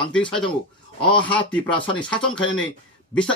ang tin sai jango o ha Triprasani sason khaini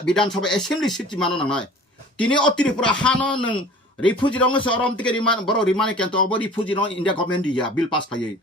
Bidan Sabha Assembly City mano nangnai tini o Tripura hano nang refugee rong se orom tike riman boro rimane kento obo refugee rong India government dia bill pass khai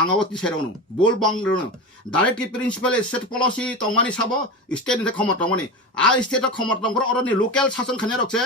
angawat ti serong bol bang rong directive principal set policy tongmani sabo state inte khomot tongmani a state khomot tong boro oroni local sason khane rokse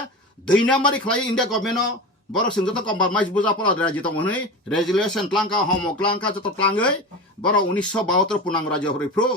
duinamari khlai India government boro singjoto compromise buja pala raji tongmani resolution tlangka homo tlangka joto tlangai boro 1972 punang raja pro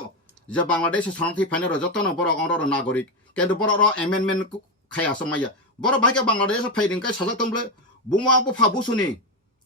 je Bangladesh santhi final jotono boro onro nagorik kendo boro amendment khaya samaya boro bhaike Bangladesh faiding kai sajak tomble buma bu phabusuni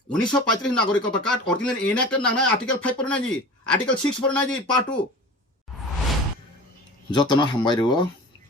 1935 নাগরিকতা card original enacted না article 5 পড়ে নাজি article 6 পড়ে নাজি part 2 যতনা হামবাইরো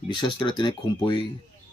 বিশেষ করে তিনি খুমপুই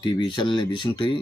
TV চ্যানেলনি বিসিংতৈ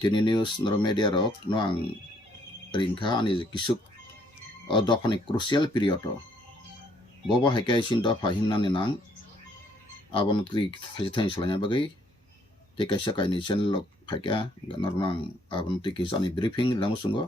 তিনি news নর media rock no আং রিংখা আনি কিসুক দফানি ক্রুশিয়াল পিরিয়ড ববা হাইকাই সিন দফা হিমনানি নাং আবন ত্রি থাই সালাইনা বাগৈ তে কাইসা কাইনি চ্যানেল লক ফাইকা নর নাং আবন তি কিসানি briefing লামুসুঙ্গ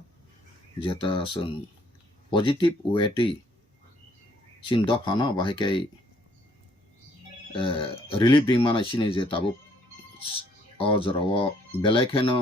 jeta seng positive way sin dofano bahikai relief ding mana sini je tabu ojrawo belaikeno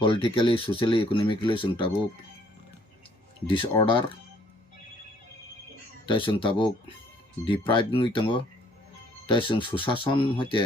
politically socially economically seng tabu disorder tai seng tabu deprived ngi tongo tai seng susason hoite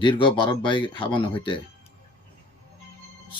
dirgo bharat bai habana hoite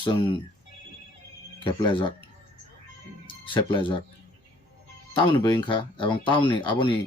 seng keplejak seplejak tamni bengkha ebong tamni aboni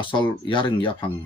asol yaring yaphang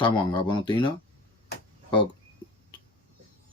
tamang abono tino og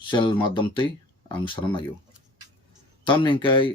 sel madam tei ang saranayo tamni kai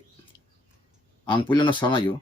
ang pulana sanayo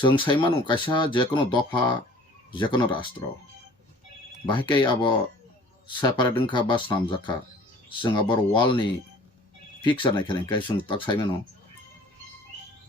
sung saimanu kaisa jekono dofa jekono rastro bahikai abo separate dengkha bas namjaka sung abor walni picture naik kene kai sung tak saimano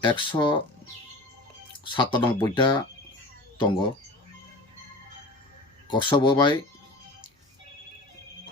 197 tongo Kosovo bai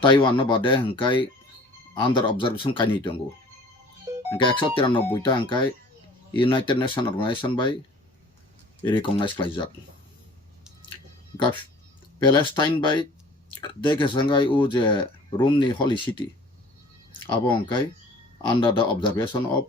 Taiwan no bade hangkai under observation kaini tongo hangkai 193 hangkai United Nations Organization bai recognize klaijak hangkai Palestine bai deke sangai u je Rome ni holy city abo hangkai under the observation of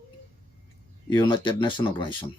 United Nations Organization.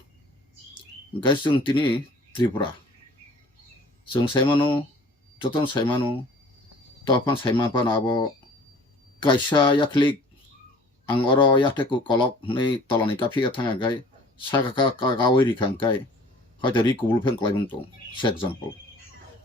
Guys, sung tini Tripura. Sung saimano, joton saimano, tofan saiman pan abo kaisa yaklik ang oro yakteku kolok nei tolani kafi thanga gai sakaka kawiri khangkai hoito ri kubul pen klaibung to for example.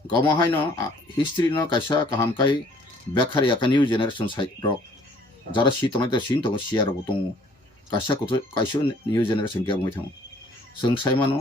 Gama haino history no kaisa kaham kai bekhari aka new generation side rock যারা শীত অনেক শীত তখন শিয়ার বতং কাশা কত কাইসো new generation কে বই থাম जों সাইমানো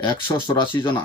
184 জনা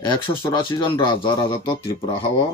184 জন রাজা রাজা তো ত্রিপুরা হাওয়া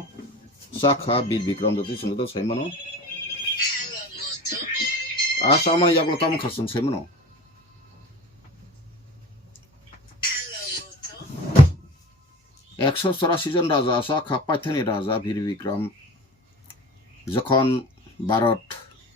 শাখা বীর বিক্রম জ্যোতি সঙ্গে তো সাইমানো আসামা ইয়াবল তাম খাসং সাইমানো একশো 84 জন রাজা শাখা পাইথানি রাজা বীর বিক্রম যখন Bharat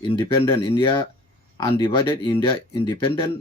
independent India undivided India independent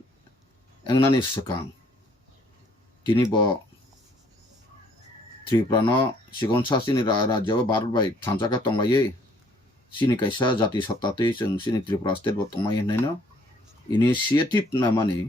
এংনানি সিকাং তিনি ব ত্রিপুরানো সিগন সাসিনি রাজ্য ভারত বাই থানজাকা তংলাयै সিনি কাইसा জাতি सत्तातै जों सिनि त्रिपुरा स्टेट ब तंमाय होननायनो इनिशिएटिभ ना माने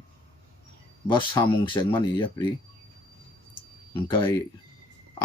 बा सामुं सें माने याप्रि ओमफ्राय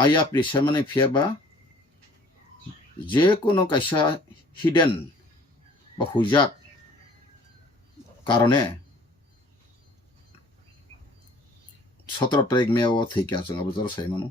आयाप्रि सेमाने फियाबा जे कोनो काइसा हिडेन बा हुजाक कारणे 17 तारिख मे ও থেকে আছে আবজার সাইমানো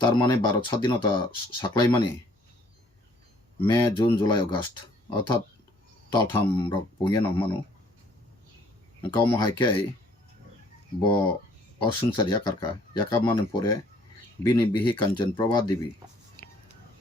তার মানে ভারত স্বাধীনতা সাকলাই মানে মে জুন জুলাই আগস্ট অর্থাৎ তালথাম রক পুঙ্গেন মানো গাও মাহাইকে ব অসংসার ইয়াকারকা ইয়াকা মানে পরে বিনি বিহি কাঞ্চন প্রভা দেবী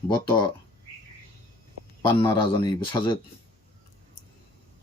বত পান্না রাজানি বসাজক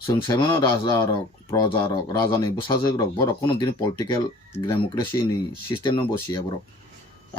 जों साइमानो राजा रक प्रजा रक राजानि बसाजक रक बर कोनो दिन पलिटिकल डेमोक्रेसी नि सिस्टेम न बसिया बर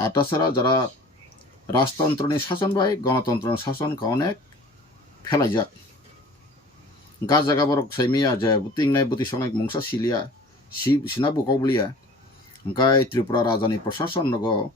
आतासारा जरा राजतंत्रनि शासन बाय गणतंत्रनि शासन काउने फेलाइजाक गा जागा बर साइमिया जे बुतिंनाय बुति संनाय मुंसा cilia Cina बुकावलिया Angkai Tripura Rajani Prosason nogo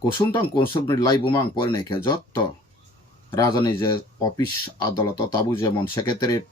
kusungtang konsumni laibumang porinai ke jotto Rajani je office adolato tabu jemon secretariat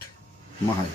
mahai.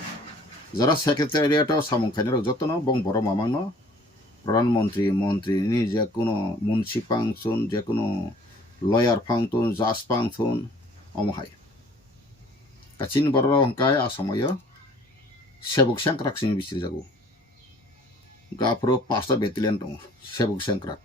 Jara secretariat samung khainero jotto no bong boro mamang no Pradhan Mantri ni je kuno munshi pangsun je kuno lawyer pangtun jas pangtun omahai. Kachin boro angkai asamoyo sebuk sangkrak sini bisri jago. Gapro pasta betilian dong sebuk sangkrak.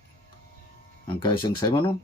Angkai sing saimano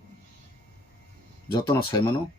jotono saimano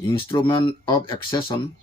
instrument of accession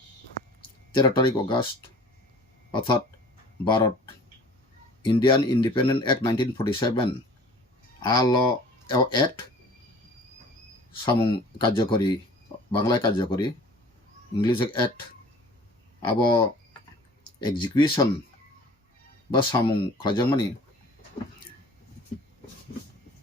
territory August অর্থাৎ Bharat Indian Independent Act 1947 আলো Act samung karyakori Bangla karyakori English Act abo execution ba samung kajangmani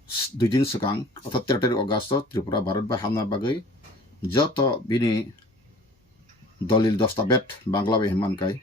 2 दिन सिगां अर्थात 13 अगस्त त्रिपुरा भारत बा हामना बागै जत बिनि दलिल दस्तावेज बांग्ला बे हिमानकाय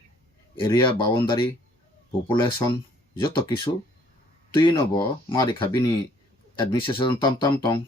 area बाउंडारी population जत किसु तुइनब मारिखा बिनि एडमिनिस्ट्रेशन ताम तंग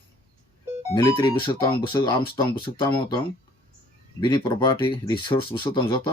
मिलिटारी बुसुक आर्म्स तंग बुसुक ताम तंग बिनि प्रॉपर्टी रिसोर्स बुसुक तंग जत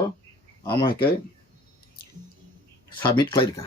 आमायके सबमिट खालायरिखा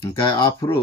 ओंखाय आफ्रु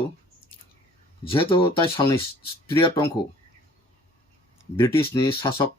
जेहेतु ताई सालनि पिरियड टंखौ ब्रिटिशनि शासक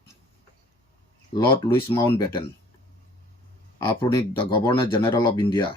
लर्ड लुइस माउन्टबेटेन आफ्रुनि the governor general of India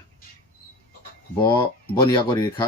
बनियागरी रेखा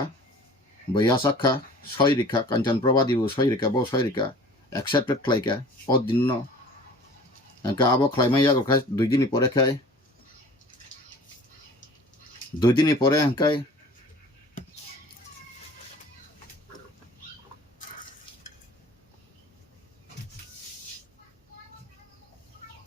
बैयासाखा सय रेखा कंचनप्रभा दिबो सय रेखा ब सय रेखा एक्सेप्टेड खालायका ओ दिन अंका आबो खालायमाया गरखा 2 दिन परे खाय 2 दिन परे अंकाय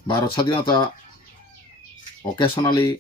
भारत स्वाधीनता occasionally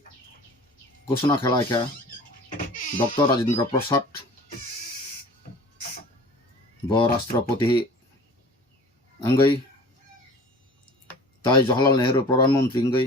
घोषणा खेलायका डॉक्टर राजेंद्र प्रसाद ब राष्ट्रपति अंगै ताई जवाहरलाल नेहरू प्रधानमंत्री अंगै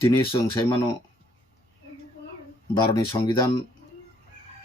तिनी जों सैमानो भारतनि संविधान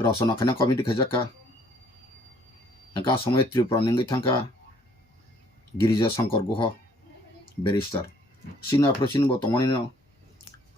रचना खाना कमिटि खायजाका का समय त्रिपुरा निंगै थांका गिरिजा शंकर गुह बैरिस्टार सीना प्रसिन बतमनि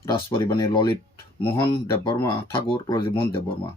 राजपरिबारनि ललित मोहन देवबर्मा ठाकुर ललित मोहन देवबर्मा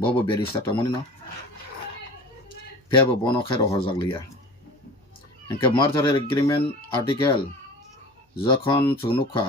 बबो बैरिस्टार तमनि न फेबो बनखाय रहर जागलिया एंके मार्चार एग्रीमेंट आर्टिकल जखन सुनुखा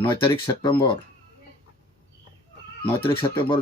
9 तारिख सेप्टेम्बर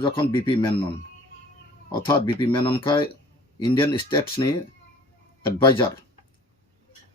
जखन बीपी मेनन अर्थात बीपी मेनन का इंडियन स्टेट्स नि एडवाइजर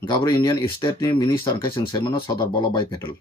गाब्रो इंडियन स्टेट नि मिनिस्टर का जों सैमनो सरदार वल्लभभाई पटेल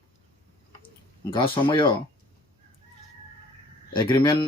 गा समय एग्रीमेंट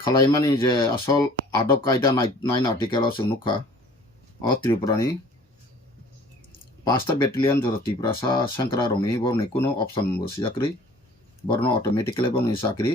खालायमानि जे आसल आदब कायदा 9 आर्टिकल जों नुखा अ त्रिपुरानि 5टा बेटालियन जो त्रिपुरा सा संक्रा रंनि बरनि कुनो ऑप्शन बसियाक्रि बरनो ऑटोमेटिकली बरनि साक्रि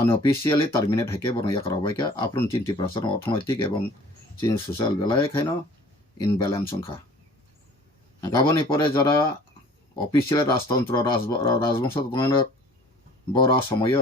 अनऑफिशियली टर्मिनेट हैके बरनो याकराबायका आप्रुन चिन त्रिपुरा सा अर्थनैतिक एवं चीन सोशल बेलाय खायनो इनबैलेंस संखा गाबोनि परे जरा ऑफिशियल राजतंत्र राजवंश तनानो बरा समय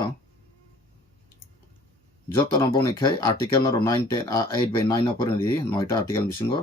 जतन बंनि खाय आर्टिकल 8/9 परनि 9टा आर्टिकल बिसिंगो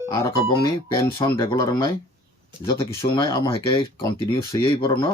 आरो कबंनि पेंशन रेगुलर नाय जत किसुंनाय आमा हैके कंटिन्यू सयै बरनो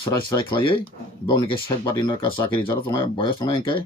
स्राय खलायै बंनि के शेख बादिनर का साकरि जरा तनाय बयस तनाय के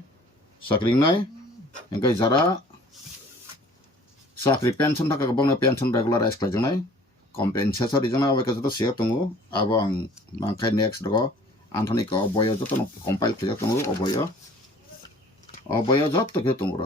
साकरि नाय एंके जरा साकरि पेंशन थाका बंनो पेंशन रेगुलाराइज खालायजनाय कम्पेनसेसरी जना अबेका जत से तंगो आबो आं मांखाय नेक्स्ट रग आन्थानि का अबय जत कम्पाइल खालाय तंगो अबय जत के तंगो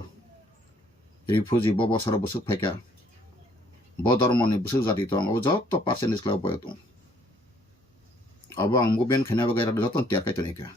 रिफ्यूजी बसर बसुक फायका बधर्मनि बुसुक जाति दं अब जत पार्सेन्टेज खालाय अबय दं अब आं मुभमेन्ट खायना बगै जत त्यारखाय तनिका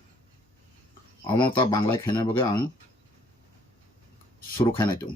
अमता बांग्लाय खायना बगै आं सुरु खायनाय दं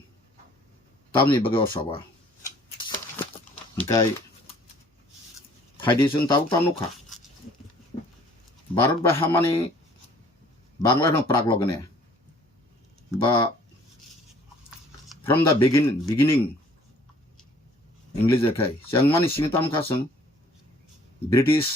तामनि बगै असबा ओंखाय फायदिजों ताबो तानुखा भारत बा हामानि बांग्ला नं प्राग लगने बा फ्रॉम द बिगिनिंग इंग्लिश खाय जों मानि सिंताम खासों British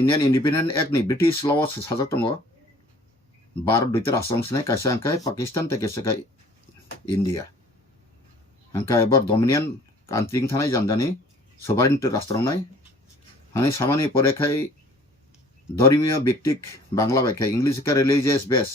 Indian Independent Act ni British law sajak tongo Bharat duita rasong snai kaisa angkai Pakistan te kaisa kai India angkai bor dominion country thanai janjani sovereignty rastrong nai hani samani pore khai ধর্মীয় ব্যক্তিক বাংলা ব্যাখ্যা English কা religious base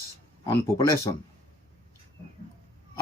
on population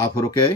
আফরোকে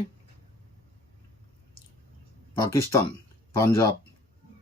পাকিস্তান পাঞ্জাব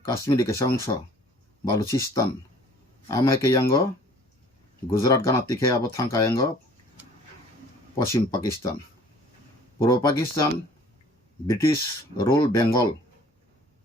কাশ্মীর কে অংশ বালুচিস্তান আমাকে ইয়াঙ্গ গুজরাট গানাতিকে আবো থাঙ্কা ইয়াঙ্গ পশ্চিম পাকিস্তান পূর্ব Pakistan British rule Bengal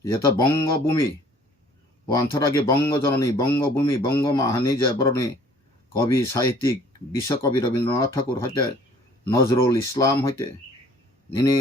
যেটা বঙ্গভূমি ওয়ান্থরাগে বঙ্গজননী বঙ্গভূমি বঙ্গমাহানি যে বরণী কবি সাহিত্যিক বিশ্বকবি রবীন্দ্রনাথ ঠাকুর হইতে নজরুল ইসলাম হইতে নিনি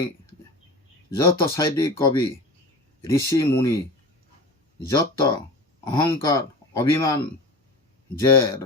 যত সাহিত্যিক কবি ঋষি মুনি যত অহংকার অভিমান জের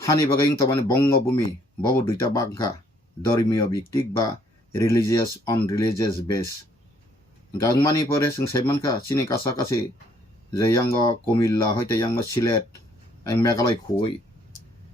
হানি বাগাইং তো মানে বঙ্গভূমি বব দুইটা বাংখা ধর্মীয় ভিত্তিক বা রিলিজিয়াস অন রিলিজিয়াস বেস গাংমানি পরে जों সাইমানকা চিনি কাছাকাছি যে ইয়াঙ্গ কুমিল্লা হইতে ইয়াঙ্গ সিলেট মেঘালয় খুই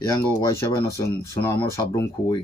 ইয়াঙ্গ ওয়াইসাবাই নসং সোনামর সাবরুম খুই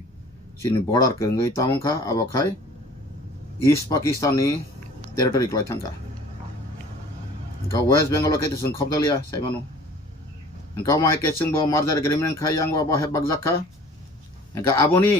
চিনি বর্ডার কেঙ্গই তামংখা আবাখাই ইস্ট পাকিস্তানি টেরিটরি ক্লাই থাঙ্কা ga west bengal ke tung khobdalia saimanu ga mai ke chung bo marjar agreement khai yang ba he bagjaka ga aboni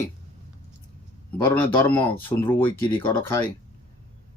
বরনে ধর্ম সুন্দরুই কিরি করা খায়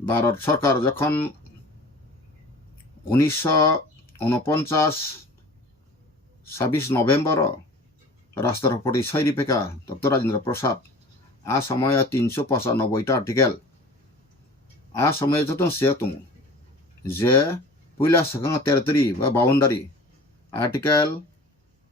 ভারত সরকার যখন 1949 26 নভেম্বর রাষ্ট্রপতি সাইরিপেকা ডক্টর রাজেন্দ্র প্রসাদ আ সময় 395টা আর্টিকেল আ সময় যত সিয়াতুং যে পুইলা সখাং টেরিটরি বা boundary article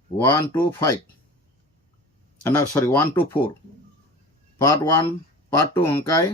125 1 to 4 Part 1, Part 2 hangkai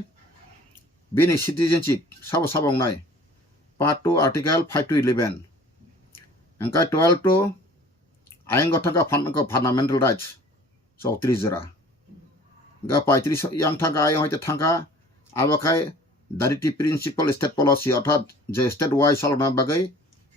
bini citizenship sabang nai. Part 2 Article 5 to 11. Hangkai 12 to ayang gotaka fundamental rights. So 30. Ga pai 30 yang thangka ayang hoite thangka abakai dariti principal state policy অর্থাৎ যে state wise salona bagai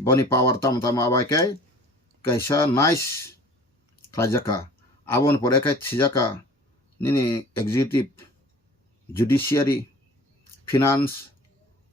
boni power tam abakai kaisa nice klajaka abon pore kai sijaka nini executive judiciary finance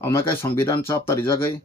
amakai সংবিধান chapter jagai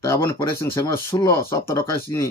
ta abon pore sing sema 16 chapter kai sini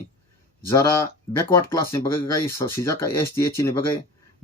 jara backward class ni bagai kai sijaka STH ni bagai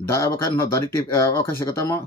da abakai no directive akai sekatama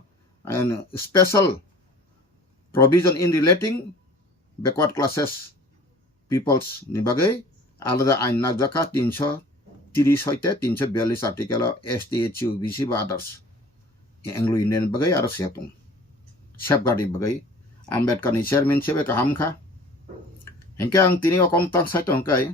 special provision in relating backward classes peoples ni bagai alada ain na jaka 330 hoite 342 article STH UBC ba others Anglo Indian bagai aro siapung safeguarding bagai Ambedkar ni chairman sebe kaham kha hengke ang tini okong tang saito hangkai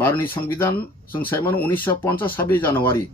barni সংবিধান जों saimano 1950 26 January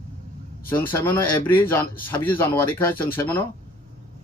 जों saimano every 26 January khai जों saimano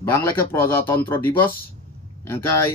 bangla ke প্রজাতন্ত্র দিবস hangkai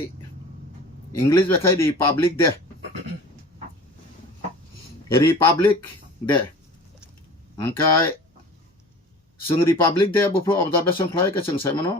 English bekai Republic Day Republic Day hangkai जों Republic Day bufo observation khlai ke जों saimano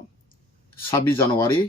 26 January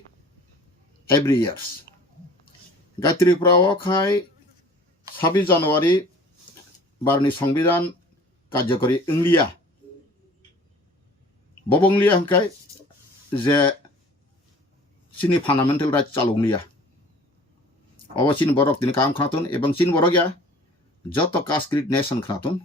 every years ga Tripura o khai 26 January barni সংবিধান কার্যকরী ইংলিয়া ববংলিয়া hangkai je sini fundamental right chalunglia obo chin borok tini kam khatun ebong chin borok ya joto caste creed nation khatun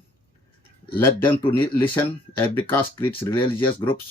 let them to listen every caste creeds religious groups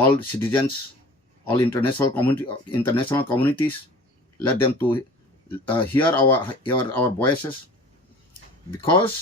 all citizens all international communities let them to hear our voices because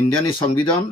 Indian সংবিধান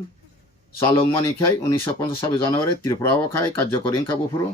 চালংমানি খাই 1950 জানুয়ারি ত্রিপুরা খাই কার্যকরী কাবুফুরু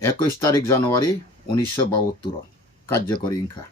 21 তারিখ জানুয়ারি 1972 কার্যকরী ইংখা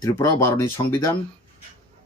ত্রিপুরা বারণী সংবিধান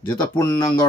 যেটা পূর্ণাঙ্গ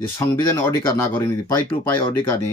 যে সংবিধান অধিকার নাগরিক পাই টু পাই অধিকারী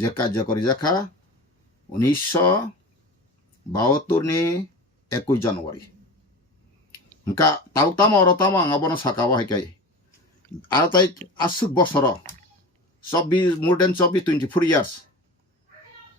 যে কার্যকরী জাখা 1972 ni 21 জানুয়ারি hangka tautama orotama ngabono sakawa hikai atai asuk bosoro more than 24 years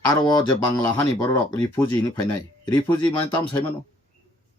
arwo je bangla hani borok refugee ni phainai refugee mane tam saimano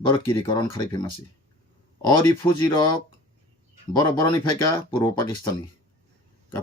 borok kirikoron khari phemasi o refuji rok boro boro ni phaika purbo Pakistani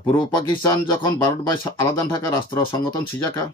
purbo Pakistan jokhon Bharat bai alada thaka rashtra সংগঠন sijaka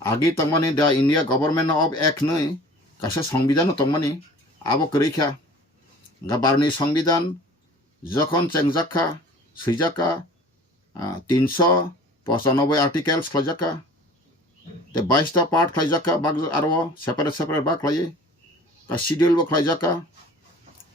agi tongmani the India government of act noi kaisa সংবিধান tongmani abo koreikha ga Bharni সংবিধান যখন চেংজাকা সইজাকা 395 articles খাইজাকা te 22টা part খাইজাকা bug আরো separate bug খাইয়ে কা schedule বো খাইজাকা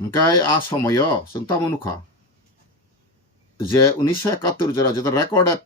ওংকাই আ সময় जोंता मनुखा যে 1971 jora যেটা recorded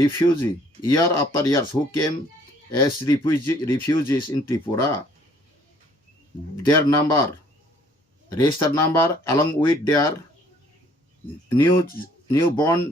refugee year after years who came as refugees in Tripura, their number registered number along with their newborn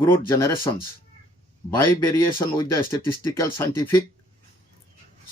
growth generations by variation with the statistical scientific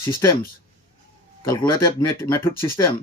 systems calculated method system,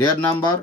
their number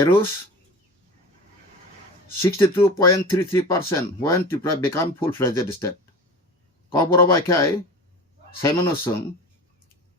arose 62.33% when Tripura became full-fledged state. Kok borok bai khai saimano sung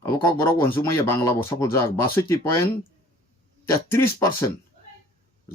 abo kok borok wonsumaya bangla bo safol jak 62.33%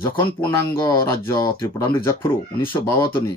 যখন পূর্ণাঙ্গ রাজ্য Tripura নির্যাকফুরু 1972 ni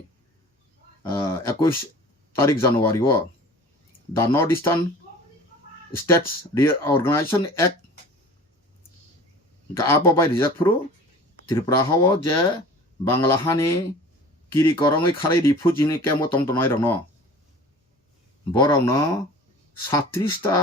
21 তারিখ জানুয়ারি ও the North Eastern States reorganisation act abo bai rijakfuru Tripura hawo je bangla hani kiri korongoi khalai refugee ni kemo tongtonai rok no borok no 37টা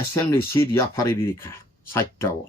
assembly seat yapari rikha 60টা o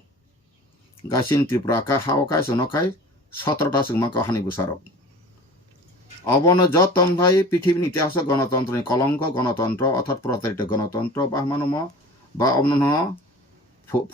gasin Tripura ka hawo kai sonokai 17টা singma ka hani busarok অবনো যতন ভাই পৃথিবীর ইতিহাস গণতন্ত্র কলঙ্ক গণতন্ত্র অর্থাৎ প্রতারিত গণতন্ত্র বাহমানম বা অবনন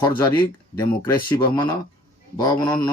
ফরজারি ডেমোক্রেসি বাহমান বা অবনন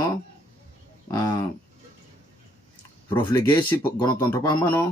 প্রফ্লিগেসি গণতন্ত্র বাহমানো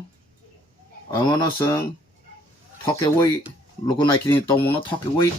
অমনসং থকে ওই লোক নাইখিনি তমনো থকে ওই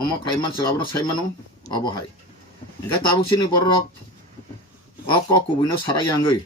অমক লাইমান সগাবনো সাইমানো অবহাই একা তাবুসিনি বড়রক অক কুবিনো সারাইয়াঙ্গৈ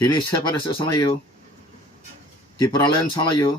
Tini separation sanayo, Tripura land sanayo,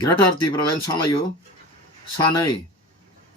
Greater Tripura land sanayo, sanai,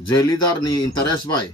je leader ni interest bai,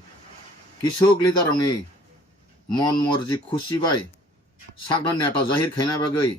kisuk leader ni mon morji khushi bai, sakna neta zahir khaina bagai,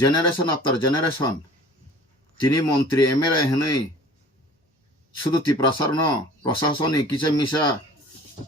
generation after generation, tini montri MLA henai, sudu Tripura sarno, prasasoni kicha misa,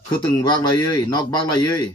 khutung baglayoi, nok baglayoi,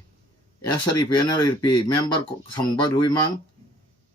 SRP NRP member sangbag ruimang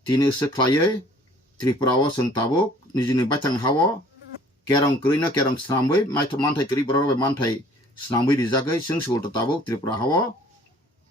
tini seklaye Tripura wo seng tabuk nijini bacang hawo kerang kerina kerang senambui mantai keri berapa mantai senambui dijagai seng sekolah tabuk Tripura hawo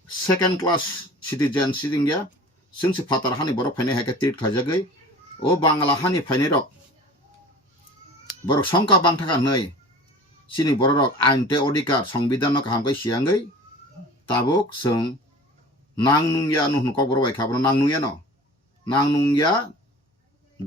second class citizen sitting ya seng sepatar hani borok fine hake treat kajagai o Bangla hani fine rok borok songka bang thaka nei sini borok ante odikar সংবিধান no kaham kai siangai tabuk seng nang nungya nu kok borok bai khabro nang nungya no nang nungya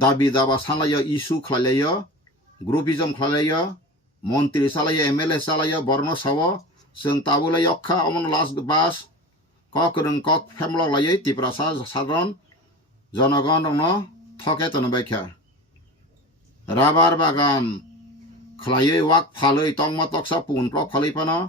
dabi daba sanlayo isu khlalayo groupism khlalayo মন্ত্রী salaya MLA salaya borno sawo seng tabula yokha amon last bas kok rung kok famlo laye Tripura সাধারণ জনগণ no thake ton baikha rabar bagan khlaye wak phaloi tongma toksa pun prok phaloi pano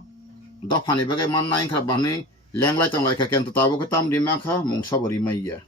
dofani bagai mannai khra bani lenglai tanglai kha kento tabo ko tam rimang kha mungsa bori maiya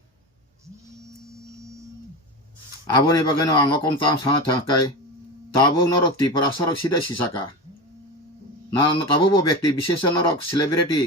aboni bagano anga kom tam sana thakai tabo norok Tripura sarok sida sisaka na tabo bo ব্যক্তি বিশেষ norok celebrity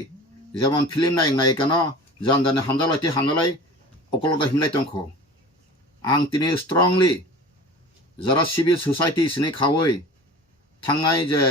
যেমন film নায়ক নায়িকানো জানজানে হামদালাই অকলতা হিমলাই তংখো আং তিনি strongly যারা civil society সিনে খাওই থাঙ্গাই যে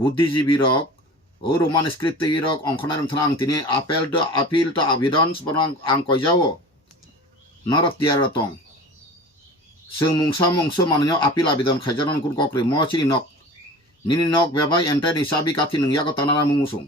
বুদ্ধিজীবী rock ও Roman script rock অংখনার থাং তিনি আপিল টো আবেদন বরং আং কইজাও নরক তিয়ার তং जों मुंसा माननियाव आपिल आवेदन खायजारन गुन कक्रे मचिनि नक निनि नक बेबाय एन्टार हिसाबि काथि नंयाको तानाना मुसुं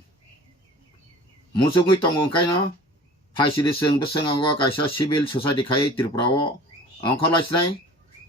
मुसुंगै तंग ओंखायनो फाइसिरि जों बेसेंगाव कायसा सिभिल सोसाइटि खाय त्रिपुराव अंखलाइसनाय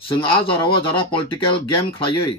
जों आजाराव जारा पलिटिकल गेम खायै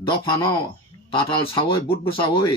दफानो ताताल सावै बुट बसावै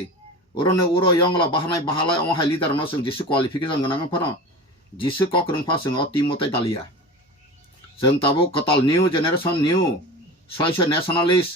उरनो उरो यंगला बाहानाय बाहालाय अहाय लिडार न जों जिसु क्वालिफिकेशन गोनां फानो जिसु कक्रों फासों अतिमतै दालिया जों ताबो कताल निउ जेनेरेशन निउ सयस नेशनलिस्ट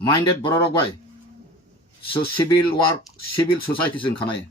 माइंडेड बररक बाय सिभिल वार्क सिभिल सोसाइटी जों खानाय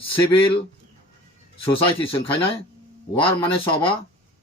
सिभिल सोसाइटी जों खानाय वार माने सभा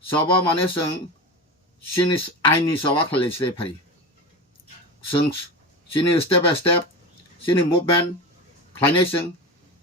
सभा माने जों सिनि आइननि सभा खालायसै फारि जों सिनि स्टेप बाय स्टेप सिनि मुभमेन्ट खालायनाय जों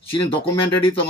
सिनि डकुमेन्ट रेडि दङ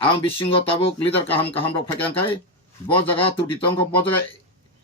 आं बिसिङाव ताबुक लिडार काहाम काहाम रक फायखांखाय ब जागा तुति दङ ब जागा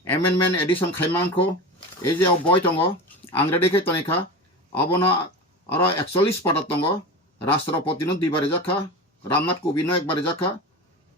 एमेन्डमेन्ट एडिशन खायमानखौ एजे बय दङ आं रेडि खाय तनिखा अबनो आरो 41 पार्ट दङ राष्ट्रपतिनो दुइबार जाखा रामनाथ कोविन्दनो एकबार जाखा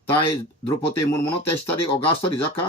ताई द्रौपदी मुर्मुनो 23 तारिख अगस्त जाखा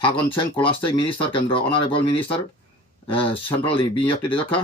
फागन सेन कलास्टे मिनिस्टार केन्द्र अनारेबल मिनिस्टार सेन्ट्रल बियाति जाखा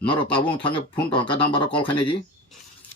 नरो ताबु थाङे फुन टका नाम्बार कल खायनाय जी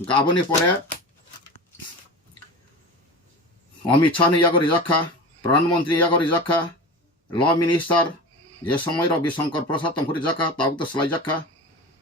गाबोनि परे अमित शाह यागरी जाखा प्रधानमंत्री यागरी जाखा ल मिनिस्टार जे समय रविशंकर प्रसाद तंखुरी जाखा ताबु तो सलाई जाखा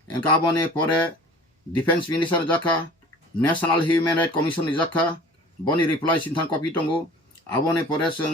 गाबोनि परे डिफेन्स मिनिस्टार जाखा नेशनल ह्यूमन राइट कमिशन जाखा बनि रिप्लाई सिन्थान कपि दंगो आबोनि परे जों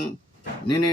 निनि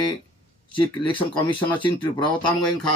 चिफ इलेक्शन कमिशनार चिन त्रिपुरा तामगोइंखा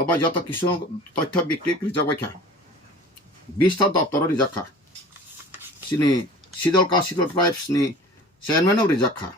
अबा जत किसु तथ्य बिक्री रिजाबायखा 20 ता दफ्तर रिजाखा सिनि सिदल ट्राइब्स नि चेयरमैन रिजाखा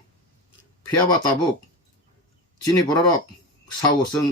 फियाबा ताबुक चिनि बररक साव जों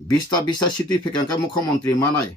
20 ता सिटी फेकांका मुख्यमंत्री मानाय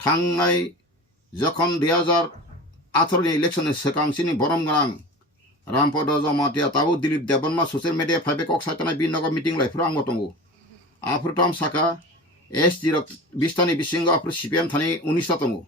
थांनाय जखन 2018 नि इलेक्शन सेकांसिनि बरम गनां रामपद जमातिया ताबु दिलीप देबनमा सोशल मीडिया फाइबे कक साइतना बिनगो मीटिं लाइफ्रा आंगो दंगो आफ्रटाम साका एस जिरो 20 तानि बिसिंगो आफ्र सीपीएम थानि 19 ता दंगो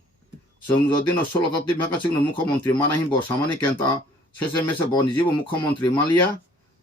जों जदिन 16 ता तिमाका जोंनो मुख्यमंत्री मानाहि ब सामानि केन्ता सेसे मेसे ब निजिबो मुख्यमंत्री मालिया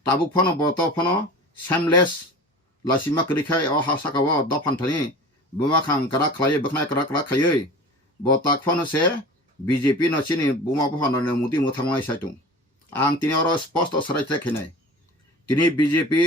ताबु फनो बत फनो सेमलेस लासिमा करिखाय अ हासाका व दफानथानि बुमा खां करा खलाय बखनाय करा करा खायै ब ताक फनो से बीजेपी नचिनि बुमा बहाननो मुति मुथामाय साइतुं आं तिनि अर स्पष्ट सरायथाय खेनाय तिनि बीजेपी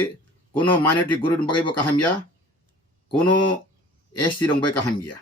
कोनो माइनरिटी ग्रुप बगैबो काहामिया कोनो एसटी रंबाय काहामिया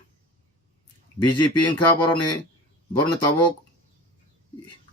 बीजेपी इंखा बरने ताबुक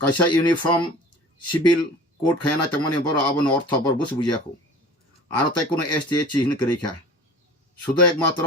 कायसा यूनिफॉर्म सिविल कोड खायना तमानि बर आबन अर्थ बर बुस बुजियाखौ आरो ताय कोनो एसटी एचि हिन करिखा सुदो एकमात्र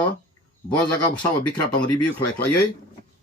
ब जागा साब बिख्रा तंग रिव्यू खलाय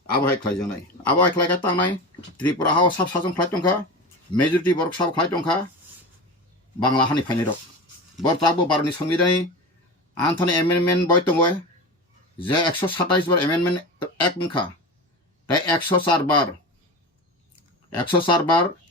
आबहाय खलायजनाय आबहाय खलायका तांनाय त्रिपुरा हाव साब साजन खलाय तंखा मेजरिटी वर्क साब खलाय तंखा बांला हानि फाइनाय रक बर ताबो बारनि संविधाननि आन्थानि एमेन्डमेन्ट बय तंगय जे 127 बार एमेन्डमेन्ट एक्ट नखा ताय 104 बार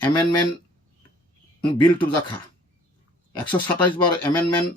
एमेन्डमेन्ट बिल टू जाखा 127 बार एमेन्डमेन्ट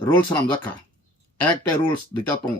रुल्स नाम जाखा एक्ट रुल्स दुटा दङ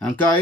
अंकाय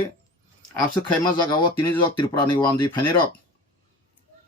आपसे खैमा जागाव तिनि जग त्रिपुरानि वानदि फाइनाय रक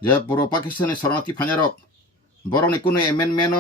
जे बर पाकिस्ताननि शरणार्थी फाइनाय रक बरनि कुनो एमेन्डमेन्ट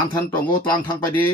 आन्थान दंगो तां थां बायदि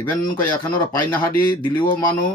इभेन को याखानर पाइना हादि दिलिओ मानु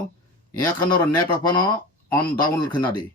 याखानर नेट अफानो अन डाउनलोड खनादि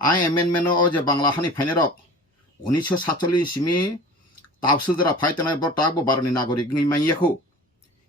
आइ एमेन्डमेन्ट ओ जे बांला हानि फाइनाय रक 1947 सिमी ताबसुदरा फाइतनाय बर ताबो बारनि नागरिक नि माइयाखौ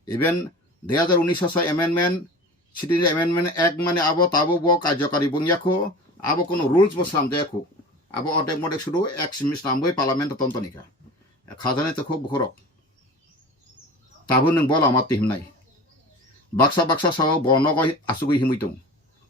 even 2019 amendment citizen amendment act माने आबो ताबो ब कार्यकारी बंगियाखौ आबो कोनो रुल्स बो सामजायाखौ आबो अटेक मडेक सुदु एक्समिस नामबै पार्लियामेन्ट तन्तनिका खाजाने तखौ बखरक ताबो नों बला माति हिमनाय बाक्सा साव बनगय आसुगै हिमैतों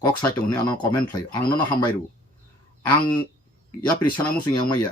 कक साइतों नि आना कमेन्ट खायो आंनो हामबायरु आं या प्रिसाना मुसुंयाव माया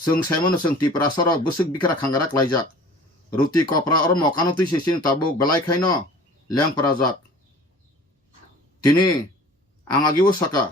जों साइमन जों त्रिपुरा सर बुसुक बिखरा खांगारा क्लाइजाक रुति कपरा और मकानो तुइसिन ताबु बलाय खायनो लेंपरा जाक तिनि आं आगिबो साका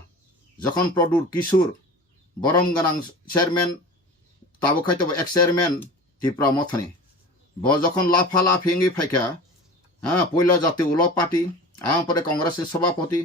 जखन प्रदुर किशोर बरम गनां चेयरमैन ताबु खायतो एक्स चेयरमैन त्रिपुरा मथनि ब जखन लाफा लाफिंगि फायका पहिला जातीय उल पार्टी आं परे कांग्रेस सभापति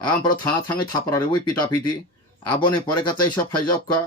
आं परे थाना थांगै थापरारे वै पिटा पिटी आबने परे का तैसा फाइजाबका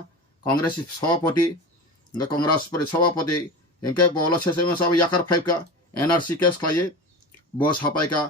कांग्रेस सभापति कांग्रेस परे सभापति इनके बोला से सब याकर फाइका एनआरसी केस खाइए बस हापाइका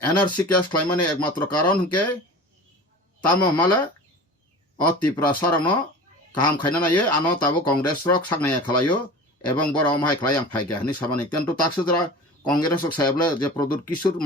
एनआरसी केस खाइ माने एकमात्र कारण के ताम माला त्रिपुरा सारनो काम खायना नायो आनो ताबो कांग्रेस रक सागनाय खालायो एवं बर अमाय खालाय आं फाइका नि सामानि किन्तु ताकसुद्रा कांग्रेस साहेबले जे प्रदुर किशोर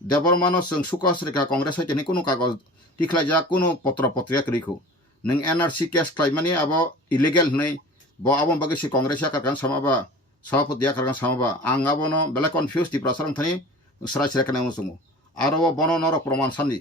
देबरमानो जों सुकास रेखा कांग्रेस हाइतेनि कोनो कागज तिखलायजा कोनो पत्र पत्रिका करिखौ नों एनआरसी केस खाइ माने आबो इलिगेल नै ब आबो बागैसि कांग्रेस याकारगान सामाबा सभापति याकारगान सामाबा आं आबोनो बेला कन्फ्यूज त्रिपुरा सारंथानि सराय सेरखानाय मुसुमु आरो बनो नर प्रमाण सानि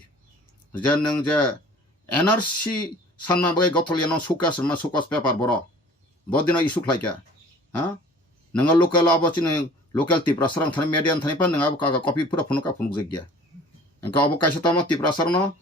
जे नों जे NRC sanma bagai gotoliano sukas ma sukas paper boro bodino isu khlaika ha nanga local abo chini local tiprasarang thani median thani pan nanga ka copy pura phunuka phunuk jegya engka abo kaisa tama tiprasarno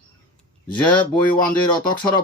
je boi wande ro toksara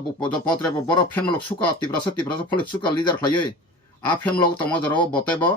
potre boro family suka tiprasa phole suka leader khlaiye a family tama jaro botebo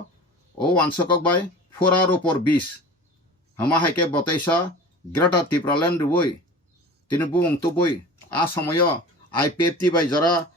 o wansakok bai fora ropor 20 hama haike botaisa Greta Tipraland boi tini bung tu boi a samoyo IPFT bai jara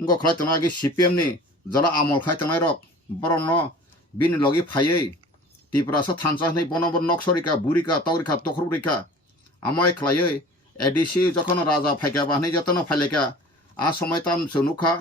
ngo khlai tana ge CPM ni jara amol khai tanai rok borono bini logi phaiye tiprasa thansa nei bonobor noksorika burika togrika tokhrurika amai khlaiye ADC যখন রাজা ফাইকা বাহনি যতন ফাইলেকা আ সময় তাম জনুখা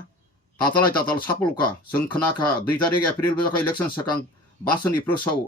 তাতালাই তাতাল সাপলুকা জংখনাখা 2 তারিখ April বজকা election সকাং বাসনি প্রসৌ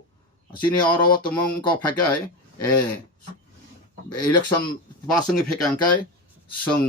সিনি অরব তমং ক ফাইকাই election বাসনি ফাইকাংকাই song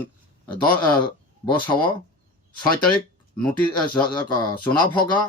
বসাও 6 তারিখ notice চুনাव होगा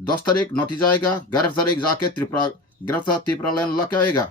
10 तारीख नोटिस आएगा 11 तारीख जाके त्रिपुरा गिरफ्तार त्रिपुरा लैंड लगे आएगा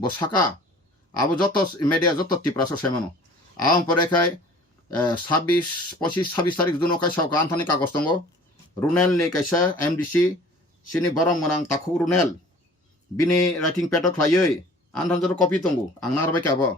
वो सका अब जत मीडिया जत तिप्रासो सेमनो आम परे खाय 26 25 तारिख दुनो कायसा आन्थानि कागज दङ रुनेल नि कायसा MDC सिनि बरम गोनां ताखु रुनेल बिनि राइटिं पेड खायै आन्थान जर कपि दङ आं नारबाय काबो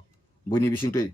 बुनि बिसिंतै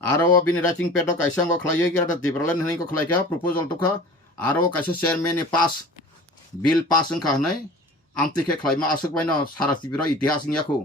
आरो बिनि राइटिं पेड कायसा गो खायै गिराटा तिप्रालेन हनै को खालायका प्रपोजल तखा आरो कायसा चेयरमैन नि पास बिल पास ओंखा हनै आमतिखे खालायमा आसुकबायनो सारा तिब्रा इतिहास नियाखौ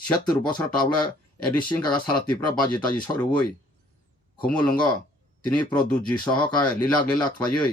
76 বছর टावला एडिसिंग का सारा तिप्रा बाजी ताजी सौरवई खुमुलंग तिनी प्रदुजी सहकाय लीलाग लीला खायै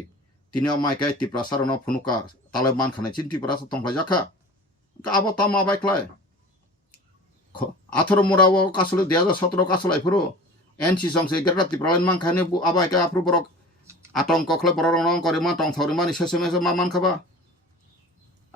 तिनी माइकाय तिप्रा सारनो फुनुका तालेबान खानाय चिन तिप्रा तंफा जाखा आबो तामा बाइक्लाय 18 मुराव कासले 2017 कासलाय फुरो एनसी संसे गेरा तिप्रालान मानखाने आबायका आफ्रु बरक आतंक खले बररन करिमा टं थरिमानि सेसेमेसे मामान खाबा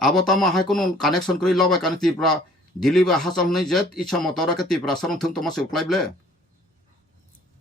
आबो तामा हाय कोनो कानेक्शन करि लबाय काने तिप्रा दिलीबा हासल नै जेत इच्छा मतरा के तिप्रा सरन थुं तमा सुप्लाइब्ले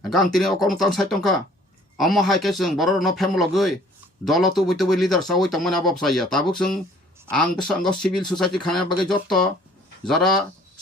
गां तिनि अकम तां साइटंका अम हायके जों बरर न फेमल गय दलतु बुतु लिडार सावै तमना बाप साया ताबुक जों आं बेसांग सिविल सोसाइटी खाना बागे जत्त जरा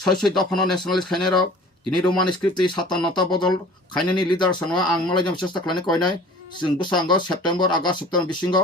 सयसय दफना नेशनलिस्ट खाने र तिनि रोमान स्क्रिप्ट 57 बदल खाइनानि लिडार सनवा आं मलाई जम चेष्टा खालायनो कयनाय जों बेसांग सेप्टेम्बर आगस्ट सेप्टेम्बर बिसिंग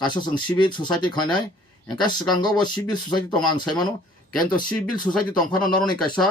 कासो जों सिविल सोसाइटी खानाय एंका सिगांग व सिविल सोसाइटी दं आं सायमानो किन्तु सिविल सोसाइटी दंफाना नरनि कायसा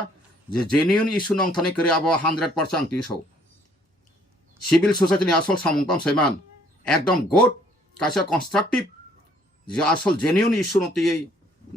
जे जेन्युइन इशू नं थाने करे आबो 100% तिसौ सिविल सोसाइटी नि आसल सामुंताम सैमान एकदम गुड कायसा कन्स्ट्राक्टिव जे आसल जेन्युइन इशू नति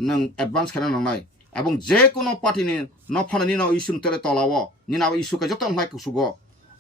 नं एडभान्स खाना नंनाय एबं जे कोनो पार्टी नि नफानानि न इशू तले तलाव निना इशू का जतन हाय कुसुगो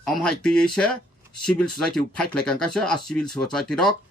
अमहाय तियैसे सिविल सोसाइटी फाइट लायकां कायसा आ सिविल सोसाइटी रक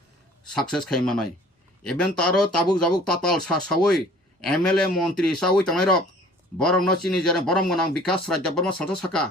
सक्सेस खायमानाय एबेन तारो ताबुक जाबुक ताताल सावै MLA मंत्री सावै तंगाय रक बरम नचिनि जरे बरम गोनां विकास राज्य बर्मा सालथा साका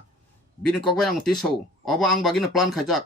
बिनि कगबाय आं तिसौ अबो आं बागिनो प्लान खायजाक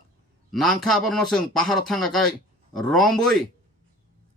नांखा बरनो जों पाहार थांगाकाय रमबै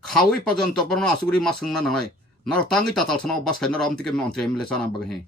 खावै पर्यन्त बरनो आसुगुरि मासंना नांनाय नर तांगि ताताल सनाव बास खायना रमतिके मंत्री MLA जाना बगहे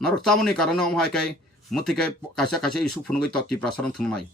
नर चामुनि कारणे अमहायकाय मुतिके कायसा कायसा इशू फुनुगै तति प्रसारण थंनाय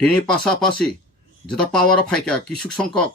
तिनि पासापासि जता पावर फायका किसुक संकक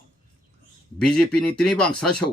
BJP नि तिनि बांस्रायसौ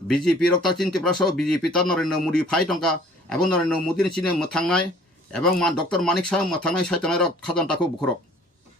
BJP रक्ता चिन्ति प्रसौ BJP ता नरेन्द्र मोदी फाइ टंका एबं नरेन्द्र मोदी नि चिने मथांनाय एबं मान डॉक्टर मानिक साह मथांनाय साइतनाय रक खाजानताखौ बुखरक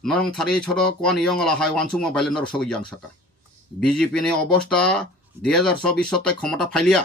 नरं थारि छरो क्वान यंगला हाय वानसु मोबाइल नर सगै यां साका BJP नि अवस्था 2024 सत्ताय क्षमता फाइलिया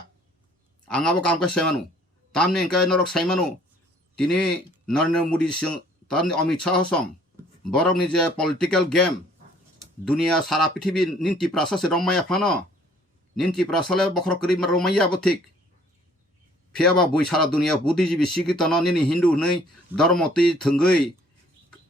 आंगाबो कामका सेमानु तामनि एंकाय नरक साइमानु तिनि नरेन्द्र मोदी सिं तानि अमित शाह सम बरमनि जे पॉलिटिकल गेम दुनिया सारा पृथ्वी निंति प्रासा से रमाया फानो निंति प्रासाले बखर करि रमाया बथिक फेबा बुइ सारा दुनिया बुद्धिजीवी सिगितन निनि हिंदू नै धर्मति थंगै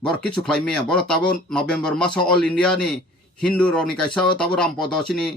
बर किछु खाइमेया बर ताबो नभेम्बर मासाव ऑल इंडिया नि हिंदू रनि कायसा ताबो रामपद सिनि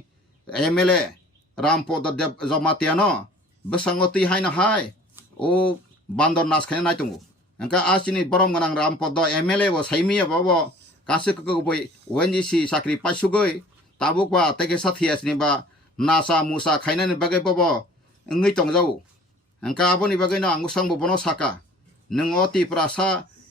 MLA रामपद जमातियानो बेसांगति हायना हाय ओ बान्दर नास खायना नायतंगो अंका आसिनि बरम गोनां रामपद MLA व साइमिया बाबो कासे कगबै ONGC साख्रि पाइसुगै ताबुकबा तेके साथियासनि बा नासा मुसा खायनानि बागै बाबो ngै तंजाउ अंका आबोनि बागैनो आं सांबो बनो साका नों अति प्रासा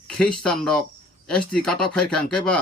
ख्रिस्टान रक ST काटा खायखां केबा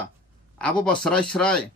आबो बा सराय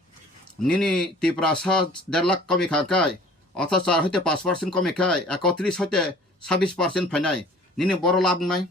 निनि तिप्रासा 1.5 लाख कमी खाकाय अथाच 4 हते 5% कमी खाय 31 हते 26% फाइनाय निनि बरो लाब नाय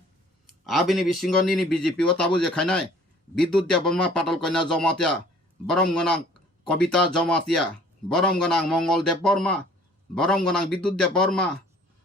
abini bisingo nini BJP o tabu je khainai Bidut dia Burma Patal Koina Jamatia Borom Gonang Kobita Jamatia Borom Gonang Mongol de Burma Borom Gonang Bidut de Burma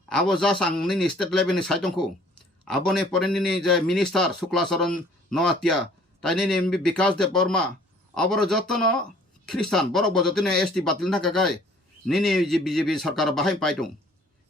abo jasang nini state level ni saitongku abone pore nini je minister Sukla Saran Noatia tai nini Vikas de Burma aboro jotono Christian boro bojotine ST batil na kagai nini je BJP sarkar bahai paitung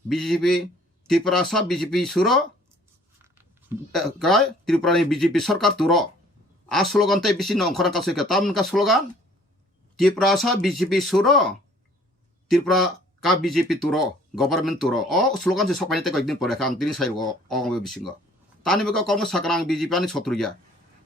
BJP Tripura sa BJP suro kai Tripura ni BJP sarkar turo a slogan tai bisi nong khora kasoi ka tam ka slogan Tripura sa BJP suro Tripura ka BJP turo government turo o slogan se sokpai te koikdin pore kang tini sai o ong bisingo tani beka kong sakrang BJP ani sotruya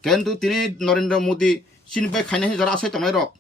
kentu tini Narendra Modi sinpe khaina jara asai tamai rok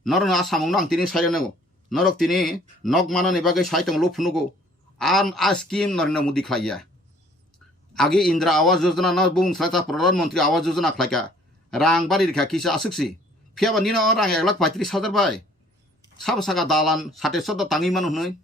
Narana asamung nang tini sai nango norok tini nok mana ni bagai sai tong lupnugo an askim Narendra Modi khlaiya age Indra Awas Yojana na bung saita Pradhan Mantri Awas Yojana khlaika rang bari rikha kisa asuksi phiaba nina rang 1,35,000 bai sab saka dalan sate sodo tangi manu noi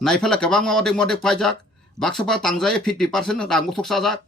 naifela kabang mode mode pajak baksapa tangjai 50% rang uthok sajak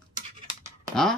ha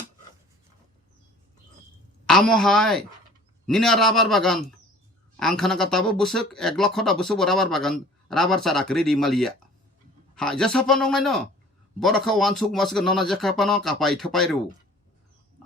amo hai nina rabar bagan angkhana ka tabo busuk 1 lakh ta busuk rabar bagan rabar chara kri di malia ha jasapa nong no boraka wansuk masuk nona jaka pano kapai thapai ru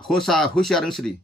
hosa husiarang sri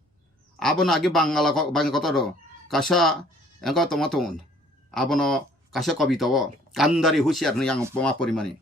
abona age bangala bang kotoro kasa engko tomaton abono kasa kobitawo kandari husiar yang poma porimani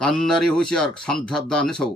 kandari husiar সাবধান সৌ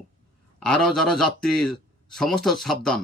আরো যারা যাত্রী সমস্ত সাবধান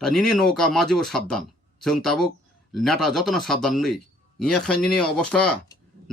তা নিনি নৌকা মাঝিও সাবধান जों তাবুক নেটা যতন সাবধান নেই ইয়া খাইনি অবস্থা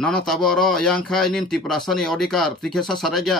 নানা তাবো আর ইয়াংখাই নিন ত্রিপুরাসানি অধিকার ত্রিকেসা সারাইয়া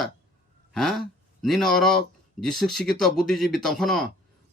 হ্যাঁ নিন আর যিসুক শিক্ষিত বুদ্ধিজীবী তখন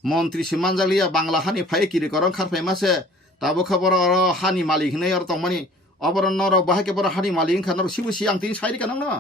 মন্ত্রী সিমানজালিয়া বাংলা হানি ফাই কিরি করং খারফাই মাসে তাবো খবর আর হানি মালিক নেই আর তমানি অবরণ আর বাহাকে বড় হানি মালিক খানার শিবুসি আং তিনি সাইরিকা নং না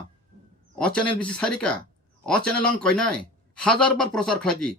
অ চ্যানেল বেশি সাইরিকা অ চ্যানেল আং কইনাই 1000 বার প্রচার খাইজি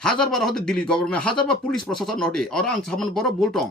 1000 বার হতে দিল্লি গভর্নমেন্ট 1000 বার পুলিশ প্রশাসন নদে আর আং সামান বড় বলটং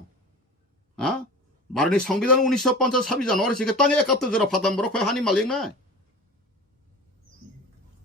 হ্যাঁ भारतनि संविधान 1950 26 জানুয়ারি থেকে তাঙ্গে 71 জোড়া ফাতাম বড় কয় হানি মালিক না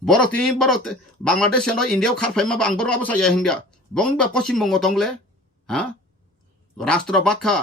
বড় তিনি বড় বাংলাদেশ এন্ড ইন্ডিয়াও খারফাইমা বাং বড় অবস্থা হিন্দিয়া বংবা পশ্চিমবঙ্গ তংলে হ্যাঁ রাষ্ট্র বাক্কা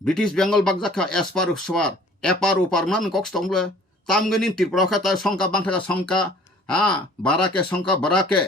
ব্রিটিশ বেঙ্গল বাগজাখা এসপার সওয়ার এপার উপার মান কক্স তংলে তামগনি ত্রিপুরা খাতা সংকা বাংথা সংকা हाँ 12 के संख्या बढ़ा के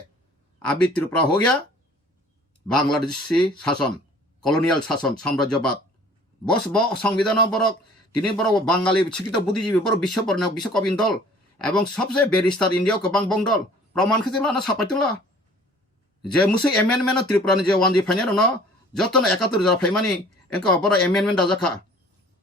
अभी त्रिपुरा हो गया बांग्लादेशी शासन कॉलोनियल शासन साम्राज्यवाद बस ब संविधान बरक তিনি বড় বাঙালি শিক্ষিত বুদ্ধিজীবী বড় বিশ্বকবিন দল এবং সবচেয়ে ব্যারিস্টার ইন্ডিয়া গোবাং বং দল প্রমাণ খেতে না সাপাইতলা যে মুসি এমেন্ডমেন্ট ত্রিপুরানি যে ওয়ানজি ফাইনাল ন যতন 71 জরা ফাইমানি এনকা বড় এমেন্ডমেন্ট দাজাখা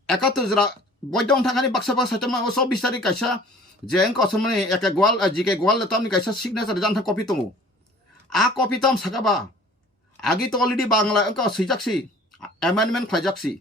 71 জরা বৈদং থাকানি বাক্সাপা সাইতমা 24 তারিখ কাইসা যে এনকা অসমনি একে গোয়াল জিকে গোয়াল তামনি কাইসা সিগনেচার জানথা কপি তমু आ कपि ताम साकाबा आगे तो अलरेडी बांग्ला एनका सिजाक्सि एमेंडमेंट खाइजाक्सि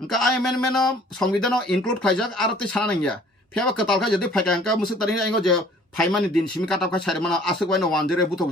एनका आ एमेंडमेंट संविधान इनक्लूड खाइजाक आरो ते साना नंगिया फेबा कतालखा जदि फाइका एनका मुसु तारिनि आइगो जे फाइमानि दिन सिमि काटाखा साइरमाना आसुकबाइनो वानजरे बुथो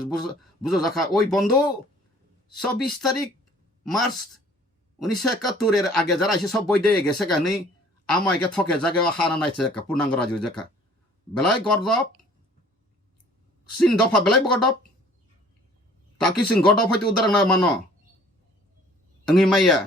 बुझो जाखा ओइ बন্ধু 24 तारिख मार्च 1971 এর আগে যারা এসে সব বইদে গেছে গানি আমাইকে থকে জায়গায় হানা নাইছে কা পূর্ণাঙ্গ রাজ্য জাকা বেলাই গর্দপ সিন দফা বেলাই গর্দপ ताकि सिंह गड फाइट उदाहरण मानो अंगी माया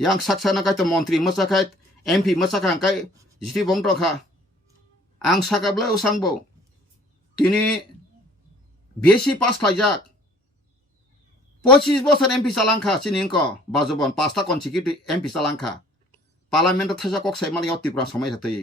yang saksana kai to मंत्री मसाखाय एमपी मसाखा kai जिति बंगटखा आं साकाब्ला उसांबो तिनि बेसि पास खाइजाक 25 বছর एमपी चालांखा सिनिंको बाजबन पास्ता कनसिकिउटिव एमपी चालांखा पार्लियामेंट थाजा कक साइमानि अतिपुरा समय थातै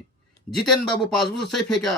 जितेन बाबू 5 বছর साइ फेका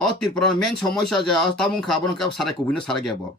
अतिपुरा मेन समस्या जा तामुं खाबन का साराय कुबिनो साराय गयाबो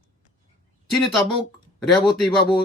Cini tabuk Rewati babu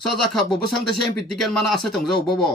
sajaka bobo sang tesi MP tiken mana ase tong jau bobo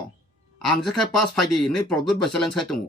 ang jekai pas faidi ni produk basalan sai tong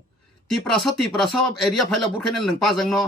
ti prasa area faila burkene nang pajang no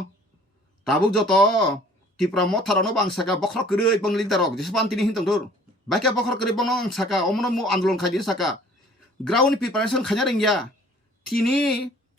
tabuk joto ti pramo tharano bang saka bokhra kri bang lidarok jispan tini hintong dur baika bokhra kri bang saka omno mu andolon khai saka ground preparation khanya ringya tini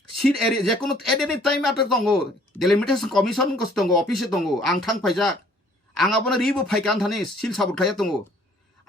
seat area jekono at any time atak tongo delimitation commission ko tongo office tongo ang thang paijak आं अपना ribo फाइकान थाने सिल साबुट खाया दङ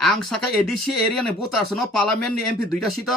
आं साका ADC area ने बोतास न parliament नि MP दुइटा सिट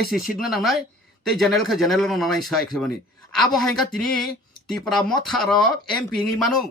एसी सिट न नांनाय ते जनरल खा जनरल न नांनाय साइ खेबनि आबो हाइका तिनि तिप्रा मथार एमपी नि मानु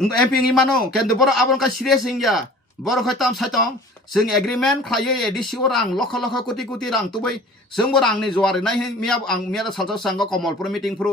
MP ngi mano kendo boro abon ka serious ingya boro khoi tam saitong sing agreement khaye edisi orang lokho lokho kuti rang tubai sing borang ni juare nai miya ang miya salsa sanggo komolpur meeting pro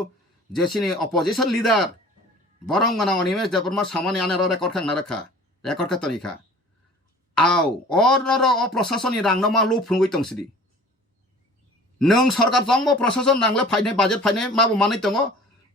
jesini opposition leader borong mana oni me japerma samani anero record khang narakha record ka tonika aw or noro o proshasoni rang no ma lu phungui tongsidi nung sarkar tongbo proshashan rangle phaine budget phaine mabo manai tongo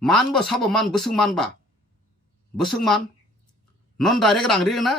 man bo sabo man busung man ba busung man non direct rang ri na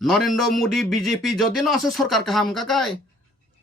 Narendra Modi BJP যদি না আছে সরকার কাহাম কাকাই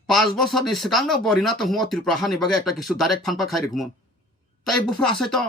5 বছর নি সিগাং না বরিনা তো হুয়া ত্রিপুরা হানি বাগে একটা কিছু ডাইরেক্ট ফানপা খাই রেখুমন তাই বুফরা আছে তো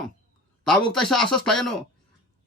তাবুক তাইসা আসাস লায়ানো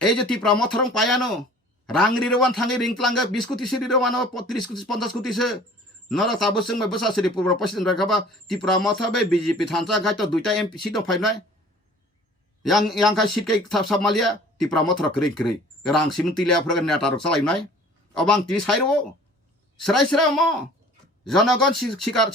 এই যে ত্রিপুরা মথরং পায়ানো রাংরি রওয়ান থাঙ্গি রিংতলাঙ্গা 20 কোটি সিরি রওয়ানো 30 কোটি 50 কোটি সে নরা তাবো সিং বসা সিরি পুরো প্রেসিডেন্ট রাখাবা ত্রিপুরা মথাবে বিজেপি থানসা গাই তো দুইটা এমপি সিট ফাইনাই yang kai sit kai thap samalia Tripura মথর করি করি রাং সিমতিলিয়া ফ্রগা নেটারক সালাইনাই Abang tini sairo serai mo janagon sikar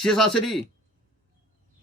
sisasiri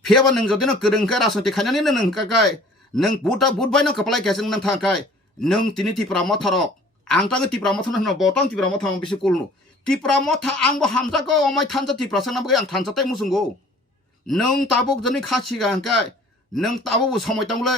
phiaba nang jodi no kereng ka rasoti khanani nang kakai nang buta budbai no kapalai keseng nang thangkai nang tini ti pramothorok angtang ti pramothon no botang ti pramothon bisu kulnu ti pramotha angbo hamja ko omai thanja ti prasana bagi ang thanja tai musungo nang tabuk jani khasi gangkai nang tabu সময় tangle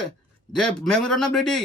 je memorandum ready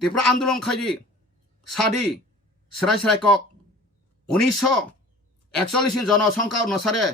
ti pra andolon khaji sadi serai kok 1941 জনসংখ্যা অনুসারে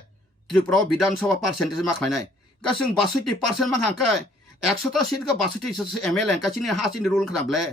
ত্রিপুরা বিধানসভা percentage মাখাইনাই গাসিং 62% মাখাंखाय 100টা seat का 62 MLA काचिनि हासिनि rule खालामले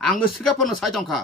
आंगो सिगाफोरनो साइदंखा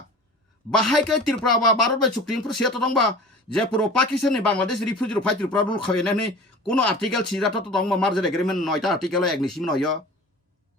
बाहायके त्रिपुरा बा भारत बा supreme court set दंबा जे पुरो पाकिस्तान नि बांग्लादेश रिफ्यूजी फाइ त्रिपुरा रुल खायनानै कोनो आर्टिकल सिराटा तो दंबा मार्जर एग्रीमेंट 9टा आर्टिकल एगनिसिम नयो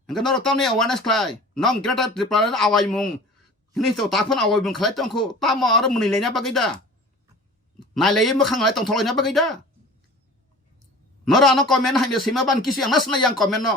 अंगन रतने अवेयरनेस क्लाय नं ग्रेटर त्रिपुरा आवायमुं ni to takpan awai bung khlai tongko tama ar muni lenya bagida nai lei makhang lai tong tholoi na bagida nora no comment haine sima ban kisi ang nasna yang comment no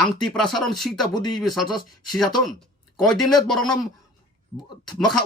ang ti prasaron sita budi bisalsas sijatun koidinlet borong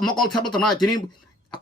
mokol thablo na tini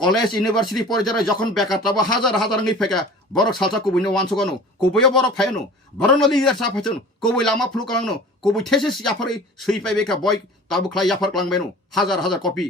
college university পর্যায়ে যখন বেকার তাবো হাজার হাজার নই ফেকা বরক salsa কবুইনো ওয়ানসগানো কবুইও বরক ফায়নো বরন leader সাফাইছন কবুই Lama ফ্লুকানো কবুই thesis ইয়াফারে সই পাইবেকা বয় তাবু খ্লাই ইয়াফার ক্লাংবেনো হাজার হাজার কপি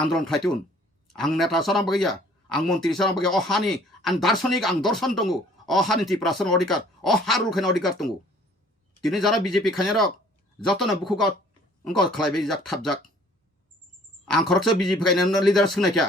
আন্দোলন খাইতুন আং নেতা সারাম বাগিয়া আং মন্ত্রী সারাম বাগিয়া অহানি আং দার্শনিক আং দর্শন দঙ্গো অহানি তি প্রাসন অধিকার অহারুল খান অধিকার দঙ্গো তিনি যারা বিজেপি খাইনারক যতনা বুকুকা অঙ্ক খ্লাইবে যাক থাবজাক আং খরকসে বিজেপি খাইনা leader সুনাইকা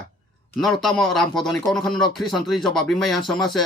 Nortamo rampodoni kono kono krisantri jawab lima yang sama se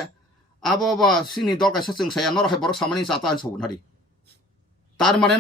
abo ba sini doka sesung saya nor hai borok samani satan sobun hari tar mane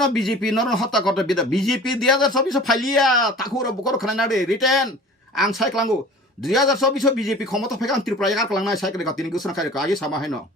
no BJP nor hata kota bida BJP 2024 phalia takura bukor khana nade return ang sai klangu 2024 BJP khomota phekang tripura yakar klangna sai kre gatini gusna khai ka age sama hai no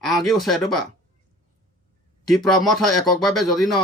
age o sai doba tripura motha ekok babe jodi no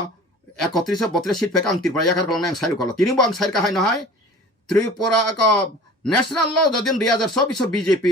31 32 sit phekang tripura yakar klangna ang sai kala tini bang sai ka hai no hai Tripura ka national law jodin 2024 BJP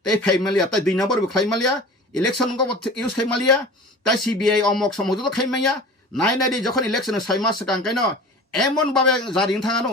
tai phaimalia tai 2 number khaimalia election ko use khaimalia tai CBI omok samojo to khaimaya nai nai jokhon election saima sakang kaino emon babe jaring thangano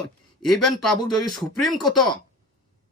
even tabuk jodi supreme court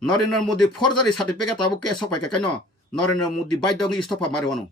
Narendra Modi forgery certificate tabuk ke sopai kaino Narendra Modi baidong istofa marwano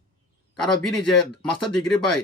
karo bini je master degree by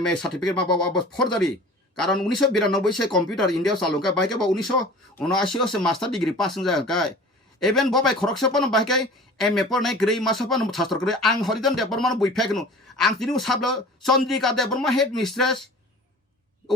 MA certificate ma ba forgery কারণ 1992 সে computer India চালুকা বাইকে বা 1979 সে master degree pass জায়গায় এভেন ববাই খরকসপান বাইকে MA পড়নাই grey মাসপান ছাত্র করে আং হরিদন দেববর্মান বইফাইকনো আং তিনি সাবল চন্দ্রিকা দেববর্মা হেড মিস্ট্রেস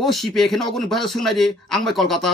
ও সিপে এখানে অগুনি ভাষা সোনাই দি আং বাই কলকাতা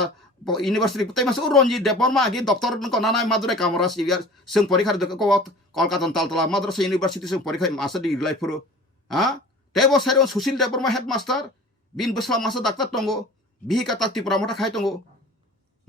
ইউনিভার্সিটি তাই মাস রঞ্জিত দেববর্মা আগে দপ্তর নানাই মাদুরে কামরা সিভিয়ার जों পরীক্ষা কলকাতা তালতলা মাদ্রাসা ইউনিভার্সিটি जों পরীক্ষা মাস্টার ডিগ্রি লাইফুরো হ্যাঁ দেব সাইরন Sushil Debbarma head master bin besla masa daktar tongo bihi kata ti pramota khai tongo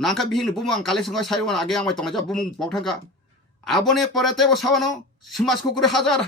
nangka bihi ni bumang kale sangai saiwan age amai tonga ja bumung pokthanga abone porete bo sawano simas kukure hajar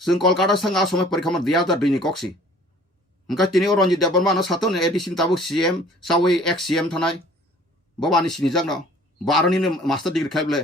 जों kolkata sanga somai parikha mar 2002 ni koksi engka tini oronji deborma no saton edisin tabu CM sawi ex CM thanai bobani sini jagno baroni ni master degree khaible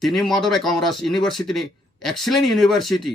tini Madurai Commerce University ni excellent university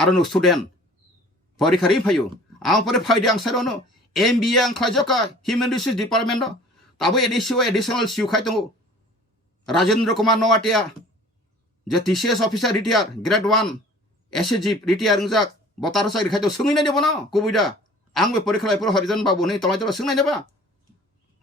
arano student পরীক্ষারি ফাইও আং পরে ফাইদে আং সারনো MBA আং খাজকা human resource department তাবো এডিশনাল সিউ খাই দङ রাজেন্দ্র কুমার নওয়াটিয়া যে TCS officer retire grade 1 SAG retire যাক বতার সাইড খাইতো সুঙিনা দেব না কবিদা ang be porikha lai por harijan babu nei tolai tolai sungnai neba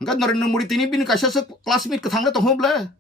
angka Narendra Modi tini bin kaisa se classmate ka thangla tong hobla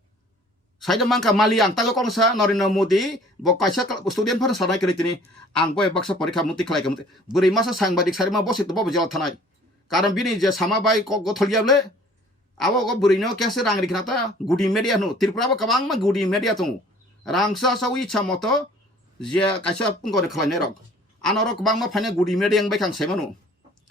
saida mangka mali ang tago kongsa Narendra Modi bo kaisa student phar sanai kri tini ang boy baksa porikha muti khlai ka muti buri masa sangbadik sarima bosit bo jela thanai karon bini je sama bai ko gotholiable abo go buri no kese rang riknata gudi media no Tripura ba kabang ma gudi media tong rangsa sawi chamoto je kaisa pungko de khlai rok anoro kabang ma phane gudi media ang bai kang semanu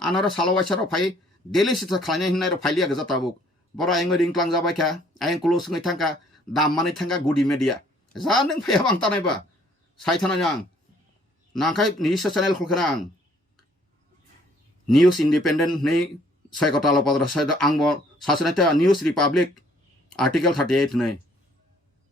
anoro salowaisa ro phai daily sita khlai hinai ro phailia ga jata buk bora eng ring klang jabai kha aeng kulo sungai thangka dam mani thangka gudi media ja nang phaya bang tanai ba sai thana yang nangkai ni channel khulkhrang News Independent nei saikota lopadra saida angbo sasenata News Republic article 38 nei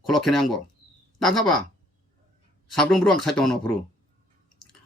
kholokhene angbo tangkaba sabrung bruang saito no puru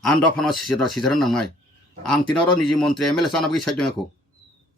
anda phano sisira nangai ang tinoro niji montri MLA sana bagi saito ko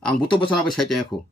ang buto bosana bagi saito ko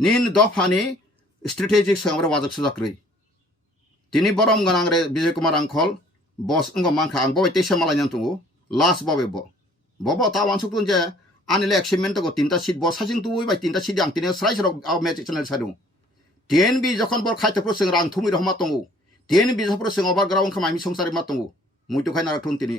nin do phani strategic samra wajak sujakri tini borom ganang re Vijay Kumar Angkhol bos ngo mangkha ang boy tesa malanya tungu last bobe bobo tawan sukun je anile achievement ko tinta seat bo sajing tu bai tinta seat yang tine srai srok aw match channel sadung TNB যখন বর খাইতে প্রসং রাং থুমি রহমা তঙ্গু TNB যখন প্রসং over ground খামাই me সংসারে মা তঙ্গু মুই তো খাইনা রাখুন তিনি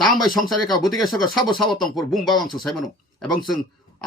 তাম বাই সংসারে কা বুদিকে সরকার সাবো তংপুর বুং বাওয়াং সং সাইমানো এবং সং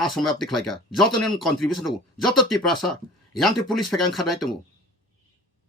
আ সময় আপনি খাইকা যতনেন কন্ট্রিবিউশন দঙ্গু যত Tiprasa ইয়াংতে police ফেকাং খানাই তঙ্গু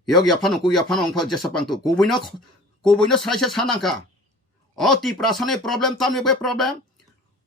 여기 아파는 고기 아파는 엉파 제사빵도 고보이나 사라이샤 사난가 어디 프라산의 프로블em tamne bai problem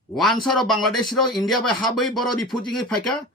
wansaro Bangladesh ro India bai habai boro refugee phaika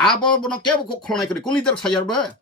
abo bono kebo kholnai kri kuni der sayar ba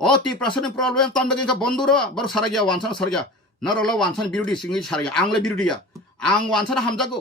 অতি প্রাসানে প্রবলেম তামবে কা বন্ধুরা বড় সারা গিয়া ওয়ানসান সারা গিয়া নরলা ওয়ানসান বিরোধী সিংই সারা গিয়া আংলে বিরোধীয়া আং ওয়ানসান হামজাগো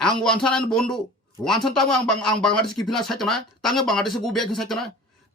আং ওয়ানসান আন বন্ধু ওয়ানসান তাম আং বাংলাদেশ কি ফিলা সাইতনা তাঙ্গে বাংলাদেশ গু বেক সাইতনা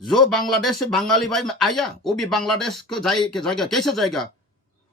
जो बांग्लादेश से बंगाली भाई आया वो भी बांग्लादेश को जाएगा कैसे जाएगा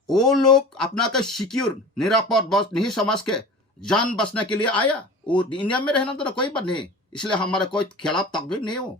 वो लोग अपना का सिक्योर निरापद बस नहीं समाज के जान बचने के लिए आया वो इंडिया में रहना तो कोई बात नहीं इसलिए हमारे कोई खिलाफ तकलीफ नहीं हो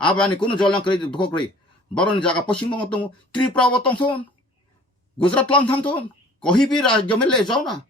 अब यानी कौन जलन करी दुख करी बरन जगह पश्चिम बंग तो त्रिपुरा वो तो गुजरात लांग थांग तो कहीं भी राज्य में ले जाओ ना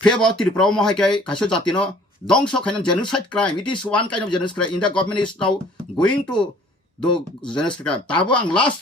फिर वो त्रिपुरा में है क्या कैसे जाती ना Dong so kind of genocide crime. It is one kind of genocide crime. India government is now going to do genocide crime. Tabo ang last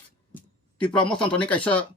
ti promotion tani kaisa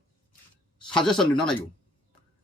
suggestion ni nanayu.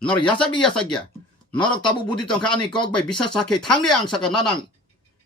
Nor yasagya. Nor tabo budi tong kani kok by bisa sakhe thangni ang saka nanang.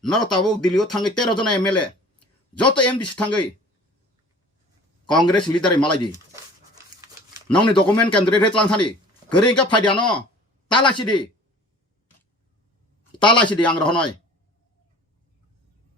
Nor tabo dilio thangi 13 jona MLA. Joto MDC thangi. Congress leader malai di. Nong ni document kan re tlang thani. Gering ka phaidiano. Talashi di. ताला सिदी आंग रहनय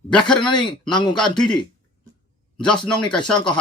बेखारनानि नांगुका आन्थिदि just नंनि कायसा को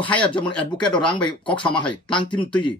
higher जमन advocate रां bye कक सामा हाय तां तिम तुयि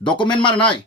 document मारनाय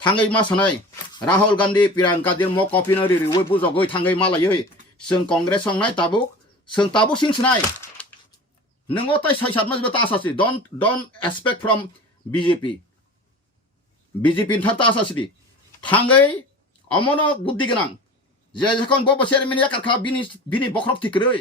थांगै मा सानाय राहुल गांधी प्रियंका दिन म कपि न रि वे बुजो गय थांगै मालायै जों कांग्रेस संनाय ताबु सिंसनाय नंगो ताय साइसात मा बता आसासि डोंट एक्सपेक्ट फ्रॉम बीजेपी था आसासि थांगै अमनो बुद्धि गनां जे जखन बो सेरेमनि याका बिनि बखरब थिकरै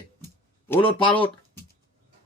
उलट पालट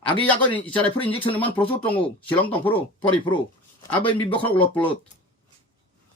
आगि यागनि इचारे फुर इंजेक्शन मान प्रचुर दंगो शिलं दंफुरो परिफुरो आबै बि बखरब लट पलट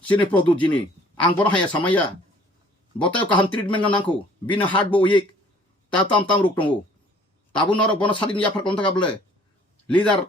सिनि प्रदुत जिनि आं बर हाया सामाया बताय काहाम ट्रिटमेन्ट नांखौ बिनो हार्ट बो उइक ताम रुक दंगो ताबु नरक बन सादिन याफार कोन थाकाबले लिडार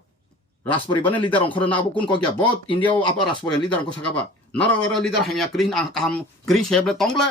राजपरि बने लिडार अंखर नाबो कुन को गया बहुत इंडिया आपा राजपरि लिडार को सकाबा नरक लिडार हामिया ग्रीन काम ग्रीन सेबले तंगले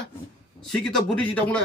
सिगित बुद्धि जि तंगले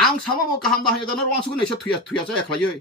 आं सामाबो काम दा हायदा नर वासुगु एसे थुया जा एखलायै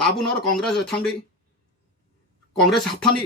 ताबु नर कांग्रेस थांदि कांग्रेस हाथानि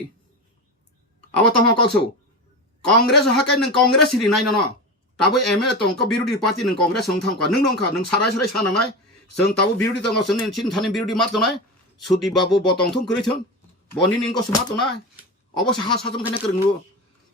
आबो तमा कक्सौ कांग्रेस हाकाय नों कांग्रेस सिरि नाय न ताबो एमएलए तंक बिरोधी पार्टी नों कांग्रेस नों थांका नों नंखा नों साराय सानांनाय जों ताबो बिरोधी तंग जों सिन थानि बिरोधी मातनाय सुदि बाबु बतंथुं करिथों बनि निंको समातनाय अबसे हा साजन खाने करंगु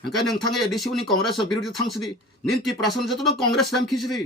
हंका नों थांगे एडिसिवनि कांग्रेस बिरोधी थांसदि निन्ति प्रासन जतो कांग्रेस राम खिसदि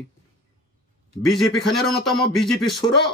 बीजेपी खानेर न तम बीजेपी सुरो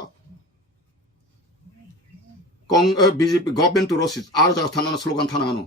बीजेपी गवर्नमेंट टू रोसिस आर जा थाना स्लोगान थाना नो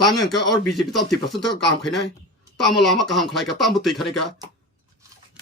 तांगे का और बीजेपी तम 30% तो काम खैनाय ताम लामा काम खलायका ताम बुतै खनेका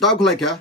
दा खलायका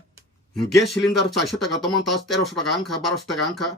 गैस सिलिंडर 400 টাকা तमन तास 1300 টাকা आंखा 1200 টাকা आंखा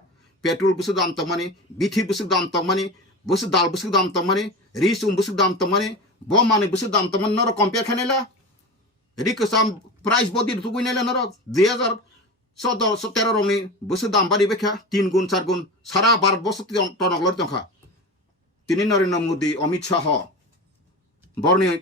पेट्रोल बुसु दाम तमani बिथि बुसु दाम तमani बुसु दाल बुसु दाम तमani रिस बुसु दाम तमani बम माने बुसु दाम तमन नर compare खनेला Jadi kesam price body tu gue nela narok 2013 rong ni busu dam bari bekha 3 gun 4 gun sara bar bos tonok lor tongkha tini Narendra Modi Amit Shah borni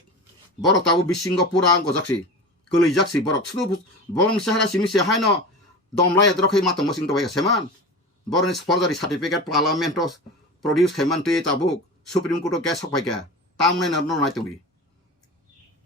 borok tabu bisingo pura angko jaksi kului jaksi borok sudu borong sahara simi se haino domlai adrokai matong mosing to bega seman borni forgery certificate parliament produce khaiman tu tabu supreme court ke sapai ka tamne narno nai tubi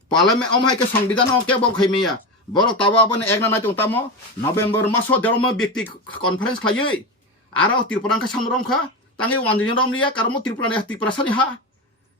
parliament omhai ke সংবিধান ke bok khaimiya borok tabu abone ekna nai tung tamo November maso deroma ব্যক্তি conference khlaiye aro Tripura ka samrom kha tangi wanjini rom liya karmo Tripura sani ha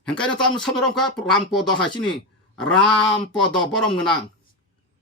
hengkai na tam samrom ka Rampodo ha sini Rampodo borom ngenang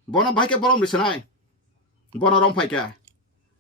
bono bhai ke borom risenai bono rom phai ke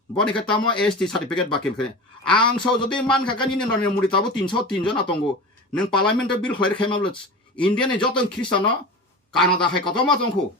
boni ka tamo ST certificate bakil khane ang so jodi man kha kani Narendra Modi tabu 303 jon atongo neng parliament bill khlair khaimablo India ni jotong Christiano Canada hai koto ma tongku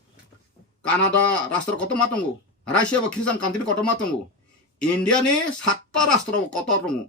Canada rashtra koto ma tongo Russia ba Christian country koto ma tongo India ni 7 rashtra koto tongo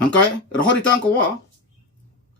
hangkai rohori tang ko wa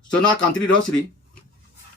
sona country rosri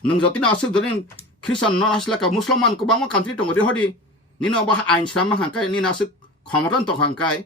nung jotina asuk donin Christian non asla ka Musliman ko bang country tongo rohori nino ba ain sama hangkai ni nasuk khomotan to hangkai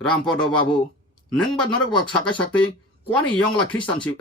Rampodo babu neng ba norok ba sakai sakte kwani yong la Christian sip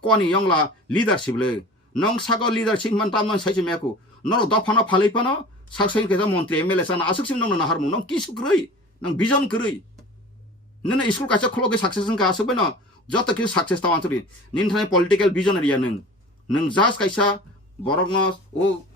kwani yong la leadership le nong sago leadership man tam non sai meku noro dofana phalai pano saksai ke mantri MLA sana asuk sim nong na harmu nong kisu krui nong vision krui nene school kacha khologe success ka asuk beno joto ki success ta antri nin thane political visionary ya neng jas kaisa borok no o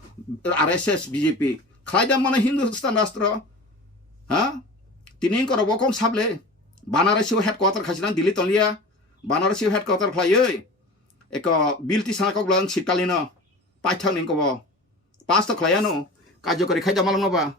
RSS BJP khaida mana Hindustan rashtra ha tinin ko robokom sable Banarasi headquarter khasinan Delhi tonlia Banarasi headquarter khlaiye eko bilti sanako glang sitalino paithang ning ko pas to khlayano kajokori khaida malong ba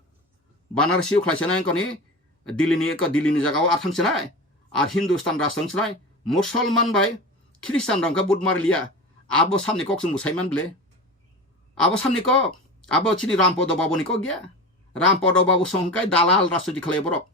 Banarasi khlaisana koni Delhi ni jagao athang sinai ar Hindustan rashtrang sinai Musalman bai Christian rangka budmar liya abo samni kok sung musaiman ble abo samni kok abo chini Rampodo babu ni kok gya Rampodo babu songkai dalal rashtra khlai borok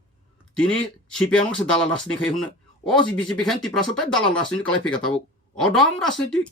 tini CPM se dalal rasni khai hun o BJP khan ti prasata dalal rasni kalai phega tabu odam rasni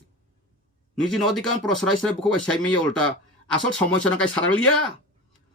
niji nodikan prosrai sre buko sai me ulta asal samoy sana kai saraliya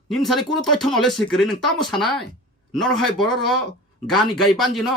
nin sare kuno toithon ole sikri ning tamu sanai nor hai bororo gani gaipan jino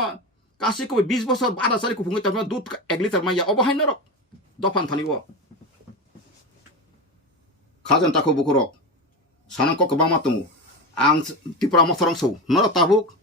kasi ko 20 bosor ada sare ku fungai tamna dut 1 liter ma ya obahain norok dofan thani wo khajan tako bukuro sanang ko bama tumu ang Tripura mosorong so nor tabuk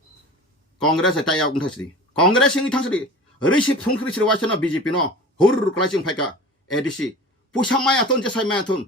Congress eta ya unthasri Congress ing thangsri receive phungkhri sri wasana BJP no hur klaising phaika ADC pusamai aton je saimai aton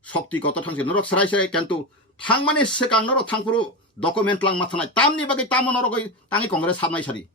shakti kota thangsi norok sarai kantu thangmani sekang norok thangpuru document lang mathanai tamni bagi tamon norok tangi Congress samnai sari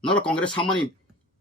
norok Congress samani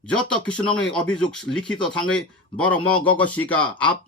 joto kisnoni অভিযোগ লিখিত thangai boro mo gogo sika आप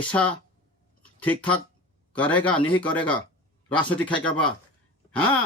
ऐसा ठीक ठाक करेगा नहीं करेगा राजनीति खाएगा बा हाँ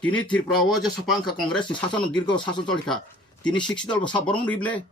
tini Tripura o je sapang ka Congress ni sasan dirgo sasan tolika tini siksidal sa borong rible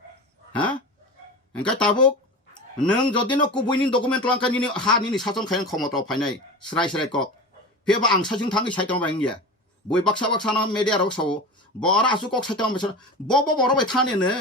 ha engkai tabuk neng jodi no kubuini document langka nini ha nini sasan khayan khomota phainai srai ko pheba ang sajing thangi saitong bangya boi baksa no media rok so bora asu kok saitong besar bo boro bai thane ne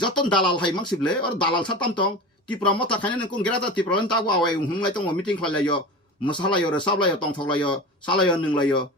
joton dalal hai mangsible or dalal satam tong Tripura mota khane ne kun gerata Tripura ta wa wai hunglai tong meeting khlayo masala yo resabla yo tong thoglayo salayo ninglayo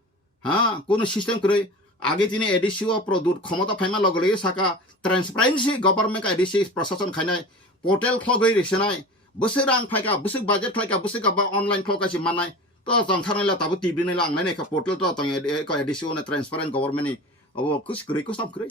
हाँ कोनो system करे आगे तिने एडिसियो product क्षमता फाइमा लगले साका transparency government का ADC प्रशासन खाइनाय portal खगै रेसनाय बसे रां फाइका बसे बजेट खाइका बसे का ऑनलाइन खकासि मानाय तो जंथारनायला ताबो टिब्रिनै लांनाय का पोर्टल तो तंग एडिसियो ने ट्रांसपेरेंट गवर्नमेंट नि अब कुछ करे को सब करे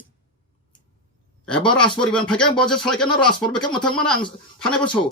एबार राजपरिबन फाइका बजेट साइका ना राजपरिबन मथां माना आं थानाय बसौ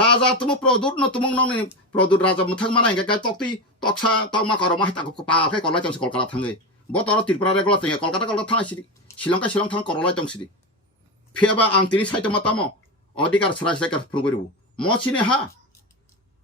राजा तुमु प्रोडक्ट न तुमु नंनि प्रोडक्ट राजा मथां माना का तक्ति तक्सा तमा करमा हाता को पाखे कलाय तंग कलकत्ता थाङै बतर Tripura रेगुला तंग कलकत्ता थाना सिरि श्रीलंका थां करलाय तंग सिरि फेबा आं तिनि साइट मातामो अधिकार सराय का फुंगरिबु मचिने हा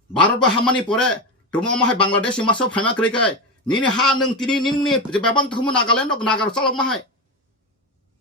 भारत बा हामानि परे तुमु माहाय बांग्लादेश मासो फाइमा क्रेकाय निनि हा नों तिनि निनि बेबां थमु नागालेन्ड नागार चलक माहाय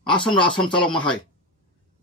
आसाम चलक माहाय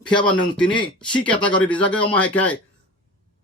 फेबा नों तिनि सी कैटेगरी रिजागै माहाय काय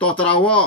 ततरावो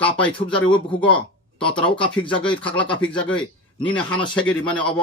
कापाय थुबजारिवो बुखुगो ततराव काफिक जागै खाकला काफिक जागै निने हाना सेगेरि माने अब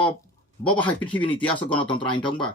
बबाहाय पृथ्वीनि इतिहास गणतन्त्र आइन दंबा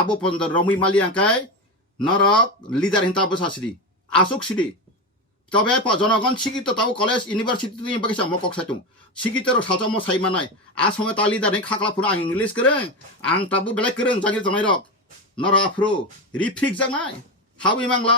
आबो पन्द रमुइ मालियांकाय नरक लिडार हिंता बसासिरि आसुक सिरि তবে জনগণ শিক্ষিত তাও কলেজ ইউনিভার্সিটি বাকি সামো কক সাইtung শিক্ষিত সালজামো সাইমানাই আসমে তালি দানি খাকলাফুনা আং ইংলিশ করং আং তাবু বেলেগ করং জাগি জনাই রক নরা আফ্রো রিফিক জানাই হাবি মাংলা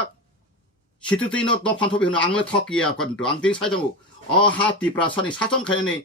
সিতুতি ন দফানথবি হনো आंले थकिया कन्टु आं ति साइजांगो अ हा तिप्रा सानि सासन खायने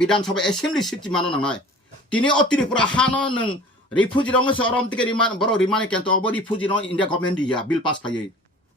विधानसभा एसेम्बली सिट मानो नांनाय तिनि अतिरिपुरा हानो नों रिफुजी रंग सरम तिके रिमान बरो रिमाने केन्ट अबो रिफुजी न इंडिया गवर्नमेंट दिया बिल पास खायै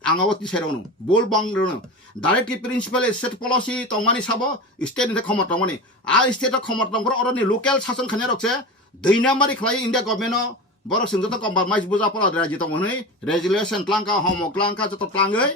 आं अबति सेरनो बोल बंग रनो डाइरेक्टली प्रिंसिपल स्टेट पॉलिसी तंगानि साबो स्टेट ने खमत तंगानि आ स्टेट खमत तंगर अरनि लोकल शासन खाने रखसे दैनामारि खाय इंडिया गवर्नमेंट बरक सिंजत कम्प्रोमाइज बुजा परा राज्य तंगनै रेजुलेशन क्लांका होमवर्क क्लांका जत क्लांगै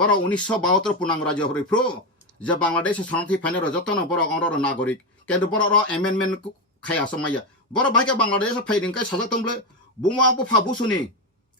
बरक 1972 पुनांग राज्य हरिफ्रो जे बांग्लादेश शांति फाइनर जतन बरक अरर नागरिक केंद्र बरक अमेंडमेंट खाया समाया बरक भाइका बांग्लादेश फाइदिंकै साजातंब्ले बुमा बुफा बुसुनि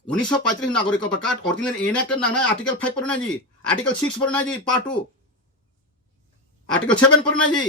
1935 नागरिकता कार्ड ऑर्डिनल इनेक्टेड नांनाय आर्टिकल 5 पर नाजी आर्टिकल 6 पर नाजी पार्ट 2 आर्टिकल 7 पर नाजी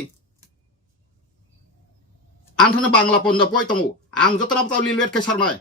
आंथानो बांग्ला पन्जा पय तंगो आं जतना बताव लिलवेट के सारनाय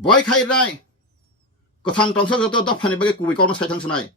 बय खायनाय कथां तंस जत दफानि बगे कुबि कौन साइथां सनाय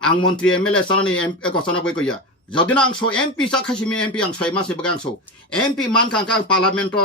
आं मंत्री एमएलए सानानि एकसना बय कया जदिना आं सो एमपी सा खासिमि एमपी आं सय मासे बगे आं सो एमपी मान कांका पार्लियामेंट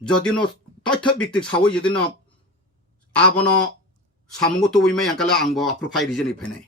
जदिनो तथ्य व्यक्ति सावै जदिनो आबनो सामगो तोइमै आंकाला आंबो अप्रुफाइ रिजन फैनाय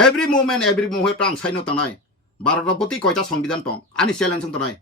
एवरी मोमेंट आं साइनो तनाय भारतपति कयटा संविधान दं आनि चेलेंज तनाय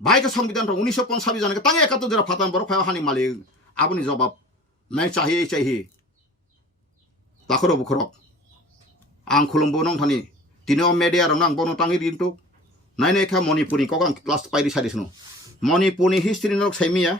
भाइका संविधान दं 1955 जाने तांगे 71 जरा फातान बर फाय हानि मालिक आबनि जवाब मैं चाहिए ताखरो बुखरो आं खुलुमबो नं थानि तिनो मीडिया रंग आं बनो तांगि दिनटु नायने खा मणिपुरनि कगां क्लास पाइरि सारिसनो मणिपुरनि हिस्ट्री नक साइमिया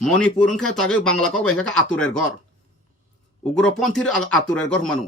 मणिपुर उनखा तागे बांग्ला को बेखा आतुरेर घर उग्रपन्थीर आतुरेर घर मानु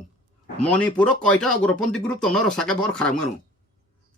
मणिपुर कयटा उग्रपन्थी ग्रुप दं र साके बर खाराम मानु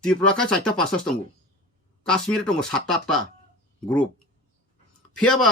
त्रिपुरा का 4टा 5टा दं काश्मीर दं 7टा 8टा ग्रुप फियाबा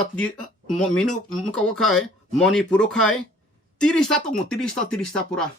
मिनु मुकाव खाय मणिपुर खाय 30टा दं 30टा पुरा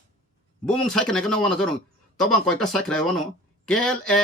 बुमुं साइखनाय गना वाना जरं तबां कयटा साइखनाय वानो KLA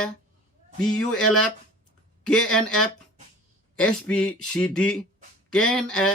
PULF KNF SPCD KNA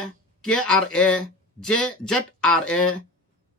KRA ZRA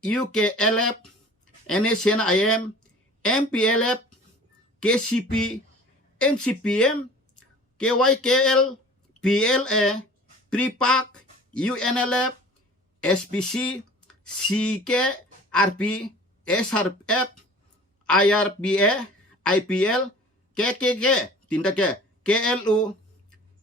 UKLF NACNIM MPLF KCP MCPM KYKL PLA PRIPAC UNLF SPC CKRP SRF IRPA IPL KKK tinta KLU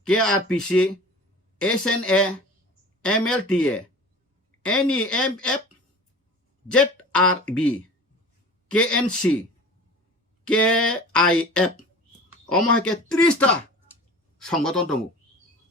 KRPC SNA MLTA NEMF ZRB KNC KIF अमाके 30टा संगठन दं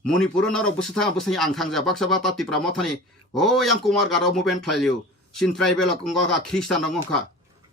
मणिपुर नर बुसथा बुसै आं थांजा बाक्साबा तातिप्रा मथानि ओ यां Kumar गाराव movement खालायो सिन tribal कंगा ख्रिस्टान नंगखा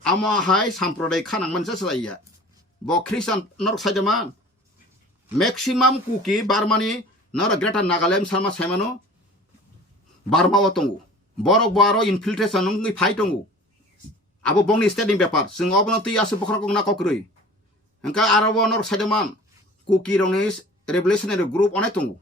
आमा हाय साम्प्रदाय खानां मोनसे जाया ब ख्रिस्टान नर साइदमा मैक्सिमाम कुकी बार्मानि नर ग्रेटर नागालैंड सामा साइमानो बार्माव दंगो बरक बारो इनफिल्ट्रेशन नंगै फाइ दंगो आबो बंनि स्टेटनि बेपार जों अबनो तैयासो बखरक ना कक्रै अंका आरब नर साइदमान कुकी रंनि रेवोल्यूशनारि ग्रुप अनेक दंगो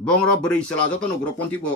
बंग्रा ब्रै चला जतन ग्रुपन्थि बो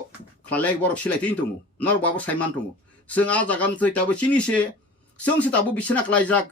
खालाय बरक सिलायथिन दंगो नर बाबो साइमान दंगो जों आ जागान तैताबो सिनिसे जों सिताबो बिसिना खालायजाक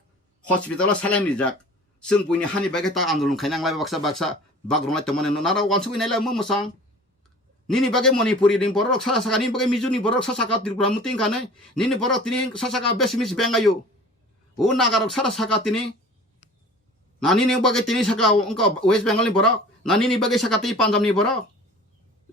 हस्पिटालाव सालायनि जाक जों बयनि हानि बागे ता आन्दोलन खायनांलाय बाक्सा बाग्रंलाय तमाने नारा वानसुइ नायला मोमसां निनि बागे मणिपुरी नि बरक सासाका नि बागे मिजुनि बरक सासाका त्रिपुरा मुतिं खाने निनि बरक तिनि सासाका बेसमिस बेंगायो ओ नागारक सासाका तिनि नानि नि बागे तिनि साका उनका वेस्ट बेंगल नि बरक नानि नि बागे साका ति पान्जाब नि बरक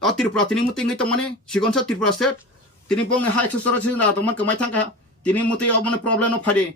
अ त्रिपुरा तिनि मुतिं तमाने सिगनसा त्रिपुरा स्टेट तिनि बंनि हाइ एक्सेसर सिना तमान कमाय थांका तिनि मुति अबने प्रॉब्लेम न फादि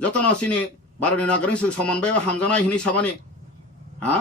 जतन सिनि भारतनि नागरिक समन्वय हामजानाय हिनि साबानि हा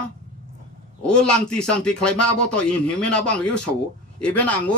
ओ लांति सांति खालायमा आबो तो इनहिउमेन आबो आं इउ सावो इभेन आंगो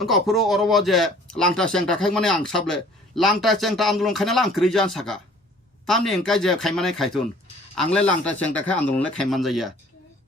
अंका फरो अरबो जे लांटा सेंटा खाय माने आं साबले लांटा सेंटा आन्दोलन खायना लां क्रिजान साका तामनि अंका जे खायमाने खायथुन आंले लांटा सेंटा खाय आन्दोलन खायमान जाया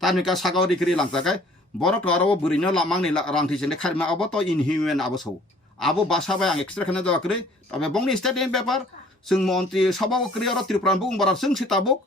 तामनि का सागाव रिक्रि लांटा खाय बरक अरबो बुरिनो लामांनि रांथि सेंटा खायमा आबो तो इनहिउमेन आबो सावो आबो बासाबाय आं एक्सट्रा खाना जावाखै तबे बंनि स्टेटनि पेपर जों मन्त्रि सभाव क्रियार त्रिपुरा बुं बारा जों सिताबुक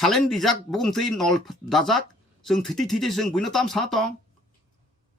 सालेन दिजाक बुंथि नल दाजाक जों थिथि जों बुइनो ताम सा दं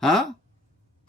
हा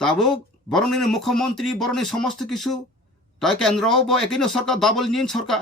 ताबुक बरनि मुख्यमंत्री बरनि समस्त किसु ta kendro bo ekino sarkar double nin sarkar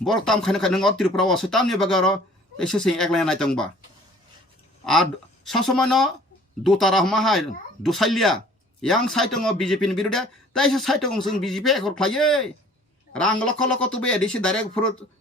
bor tam khane khane ngot tripura wa tam ni bagaro ese sing ekla nai tong ba R সসময় dotara মাহাই দুসাইলিয়া yang saitong BJP ni biruda tai se saitong sung BJP ekor khlaye rang lok lok tu be edisi direct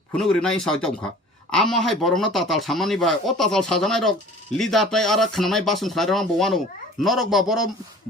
phunugri nai saitong kha ama hai borona tatal samani ba o tatal sajanai rok leader tai ara khananai basun khlairang bowano norok ba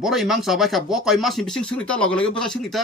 boro imang sabai kha bo koi mas bising sungita log log bosa sungita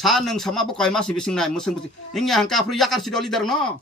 sa nang sama bo koi mas bising nai musung busi ingya hangka fru yakar sidol leader no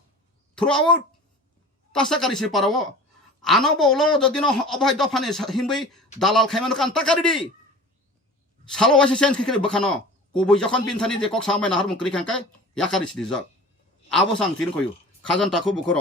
throughout tasa kari sir parawo ano bolo যদি ন অবহাই দফানে হিমবই দালাল খাইমান কান তাকারিদি সালো ওয়াসে sense খেলে বখানো কবই যখন বিনথানি যে cock সামাই নাহার মুকরি খানকাই ইয়াকারিস দিজক আবো সাং তিন কয়ু খাজান তাকু বুখর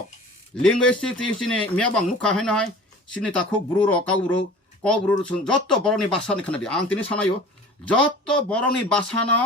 লিঙ্গুইস্টিক সিনে মিয়াবাং মুখা হাইনা হাই সিনে তাকু ব্রুর কাউব্রু কব্রুর যত বরনি বাসানি খানাদি আং তিনি সানায়ু যত বরনি বাসানো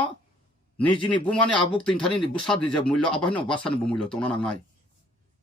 নিজিনি বুমানি আবুক তিনথানি বুসাদ যে মূল্য আবাহিনো বাসানি বুমূল্য তোনা নাঙাই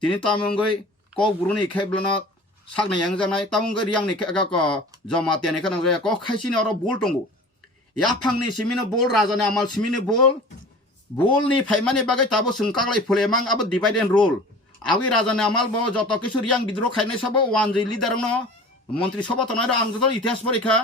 তিনি তামঙ্গই কব্রুনি খাইব্লনা sakna yang jangnai tamung gari yang ni ka ko jama tiane kana re ko khaisini oro bol tongo ya phangni simino bol rajane amal simini bol ni phaimani bagai tabo sungkaglai fulemang abo divide and rule awi rajane amal bo joto kisur yang bidro khainai sabo wanji leader no মন্ত্রী সভা তনাই আং যত ইতিহাস পরীক্ষা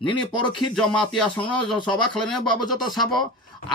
নিনি পরক্ষিত জমাতিয়া সংন সভা খালানে বাবো যত সাবো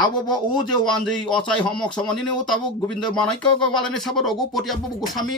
আবো বো ও যে ওয়ানজি অচাই হমক সমনিনি ও তাবো Govinda মানাইক গলানে সাবো রগু পটিয়াবো Goswami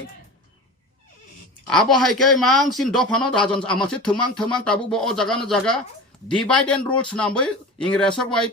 abo haike mang sin dofano rajon amase thumang tabu bo o jaga na jaga divide and rules nambai ingresor wai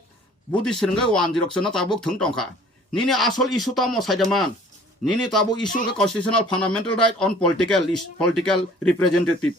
budi sirnga 106 na tabu thung tongka nini asol issue ta mo saidaman nini tabu issue ke constitutional fundamental right on political representative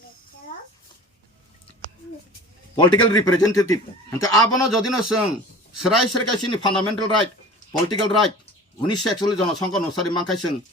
anta abono jodino sung serai serkai sini fundamental right political right 1941 jon sangko nosari mangkai sung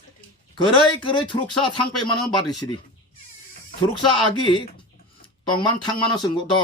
kerai thuruksa thangpai manan bari siri thuruksa agi tongman thangmano sunggo do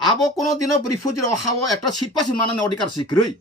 abo kono dino refugee hawo ekta seat pasi manan odikar sikrai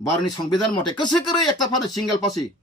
barni সংবিধান মতে kese kerai ekta phane single pasi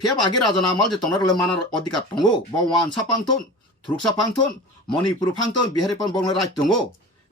phiab agi rajana amal je tonar le manar odikar tongo bo wansa pangton thuruksa pangton manipur pangton bihar pon bong right tongo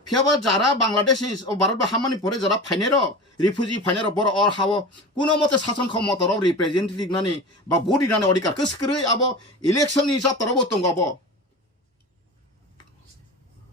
phiaba jara bangladesh o bharat hamani pore jara phainero refugee phainero bor or hawo kuno mote শাসন ক্ষমতার representative নানি বা body নানি অধিকার কসকরে আবো election নি হিসাব তরব তঙ্গাবো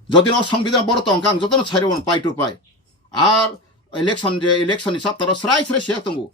যদি ন সংবিধান বড় তঙ্কাং যত ছাইরবন পাই টু পাই আর ইলেকশন হিসাব তর স্রাই সে তঙ্গু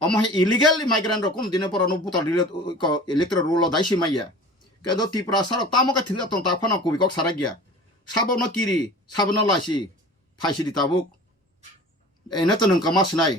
অমহে ইলিগাল মাইগ্রেন্ট রকম দিনে পর নবুতা ইলেক্ট্রাল রুল দাইসি মাইয়া কেদো ত্রিপুরা সার তামকা থিনা তং তাফানা কুবিকক সারা গিয়া সাবন কিরি সাবন লাইসি ফাইসিদি তাবুক এনে তো নং কামাস নাই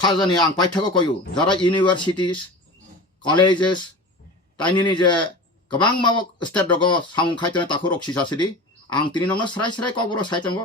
খাজানি আং পাইথাকো কয়ু যারা ইউনিভার্সিটিস কলেজেস তাইনি যে গোবাং মাও স্টেট রগ সামুং খাইতনে তাকো রক্সি সাসিদি আং তিনি নং স্রাই কবর সাইতঙ্গ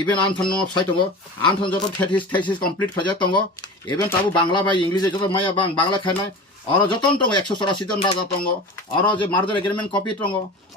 ইভেন আনথন নং সাইতঙ্গ আনথন যত থেসিস কমপ্লিট খাজা তঙ্গ ইভেন তাবু বাংলা বাই ইংলিশে যত মায়া বাংলা খাইনাই অর যতন তঙ্গ 184 জন রাজা তঙ্গ অর যে মার্জার এগ্রিমেন্ট কপি তঙ্গ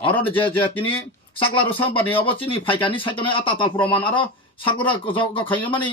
অর যে তিনি সাকলা রসামবানি অবচিনি ফাইকানি সাইতনে আতাতাল প্রমাণ আর সার্কুলার খাইনো মানে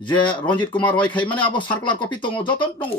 যে রঞ্জিত কুমার রয় খাই মানে আবার সার্কুলার কপি দङ যতন দङ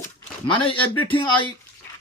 মানে everything I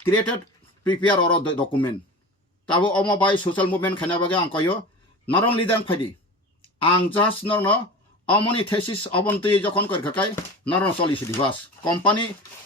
created prepare or document তাবো অম বাই সোশ্যাল মুভমেন্ট খাইনা বাগে আং কয় নরং লিদাং ফাইদি আং জাস্ট নরন অমনি থেসিস অবন্তি যখন কই খাকাই নরন চলিছি দিবাস কোম্পানি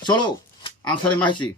চলো আং সারে মাইছি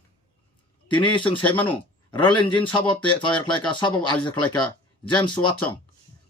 তিনি जों সাইমানু রয়েল ইঞ্জিন সাবো তৈয়ার খাইকা সাবো আবিষ্কার খাইকা জেমস ওয়াটসন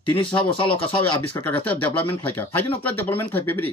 তিনি সাবো চালকা সাবো আবিষ্কার খাইকা ডেভেলপমেন্ট খাইকা ফাইদি নকলা ডেভেলপমেন্ট খাই পেবি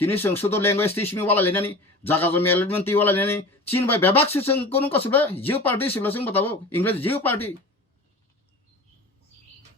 তিনি जों শুধু ল্যাঙ্গুয়েজ টিসমি ওয়ালা লেনানি জায়গা জমি এলিমেন্ট ওয়ালা লেনানি চীন বাই বেবাক जों কোন কসবে জিও পার্টি সিবলা जों बताबो इंग्लिश जियो पार्टी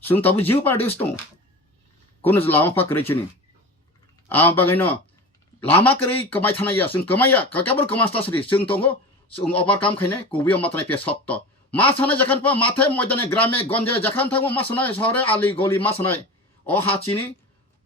जों ताबो जियो पार्टी दङ कोन लामा फाकरै चिनि आ बागैनो लामा करै कमाय थानाया जों कमाया काकेबल कमास्तासरि जों दङ जों ओभारकाम खायनाय कुबियो माथनाय पे सत्त मा सानाय जाखान पा माथे मयदाने ग्रामे गंजे जाखान थांगो मा सानाय शहरे आली गली मा सानाय अ हाचिनि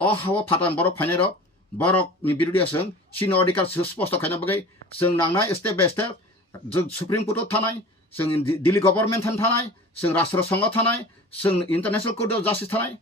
अ हावा फाटान बरफ फायनायरो बरक नि बिरुदिया जों सिनो अधिकार स्पष्ट खायना बगै जों नांनाय स्टेप बाय स्टेप जों सुप्रीम कोर्ट थानाय जों दिल्ली गभर्नमेन्ट थानाय जों राष्ट्र संघ थानाय जों इन्टारनेशनल कोर्ट अफ जस्टिस थानाय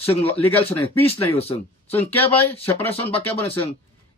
जों लिगेल सने पीस नायो जों केबाय सेपारेशन बा केबाय जों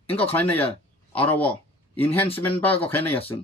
इंको खायनाया आरो इनहेन्समेन्ट बा को खायनाया जों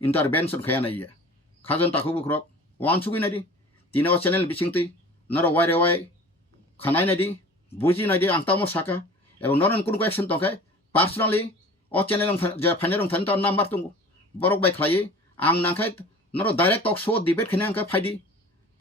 इन्टारभेनसन खायनाया खाजन ताखौ बुख्रक वान सुगैनायदि दिनाव चैनल बिसिंति नर वाय खानायनायदि बुजिनायदि आंतामो साका এবং নরন কোন question তংখাই personally o channel je phane rong than ton number tung borok bai khlai ang nangkai noro direct talk show debate khane angka phaidi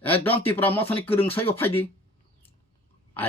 ekdom tipra mothani kurung sayo phaidi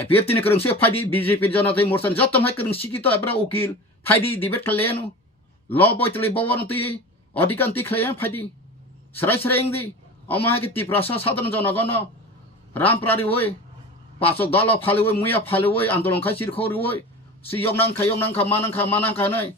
IPF tini kurung sayo phaidi BJP Janata Morsan jotom hai kurung sikito abra ukil phaidi debate khlenu law boy tli bawon ti odikan ti khlayan phaidi serai sereng di omah ki tipra sa sadhan janagon ram prari woi pasok dalo phali woi muya phali woi andolon khai sir khori woi si yongnang kha manang kha nai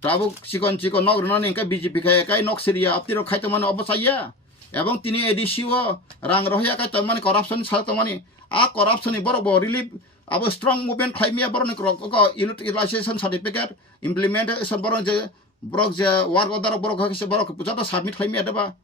tabuk sikon nok rona ka BJP kai nok seria aptiro khai to man obosaya ebong tini edisiwo rang rohya kai to man corruption sal to mani a corruption ni boro relief abo strong movement khai mia boro ni ko utilization certificate implementation boro je brok je work order boro ka se boro puja to submit khai mia daba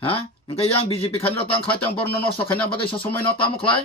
ha engka yang BJP khan ra tang khai tang boro no so khana bagai so somai no tam khlai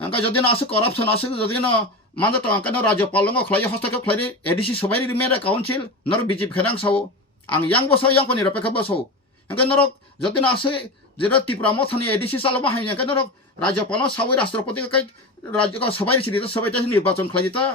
engka jodi na asu corruption asu jodi no mana to angka no rajo palongo khlai hostake khlai edisi sobai ri mera council nor BJP khanang sawo ang yang boso yang pani rapeka boso engka norok jodi na asu jera tipra mothani edisi saloma hai engka norok rajo palong sawo rashtrapati kai rajo ka sobai ri sobai ta nirbachon khlai ta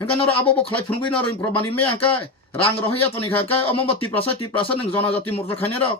engka norok abo bo khlai phungui nor probani me angka rang rohya toni kha omom tiprasa nang janajati mursa khane ro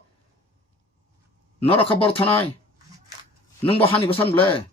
norok khabor thanai nung bo hani bosan ble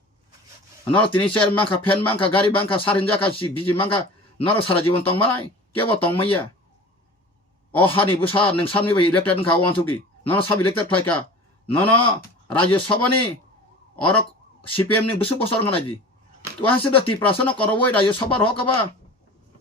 noro tini share mangka fan mangka gari mangka sarinja ka biji mangka noro sara jibon tong manai kebo tong maya o hani busa nang samni bai elected ka wan sugi noro sab elected phaika nono rajya sabha ni orok CPM ni busu bosor ngana ji to hasin da tiprasana korowoi rajya sabha ro ka ba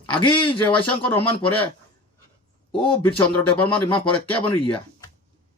agi je waisangkor roman pore o birchandra deparman ma pore kebon iya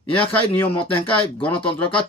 ya kai niyom moteng kai ganatantra ka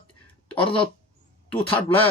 ordo 2/3 bla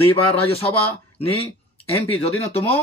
দুইবার রাজ্যসভা নি MP যদি না তুমো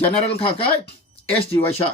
general খাকায় ST ওয়াইসা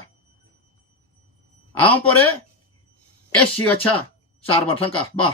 আম পরে SC ওয়াইসা চারবার থাকা বা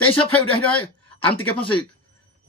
তেইসা five দেয় আমতিকে ফাঁসে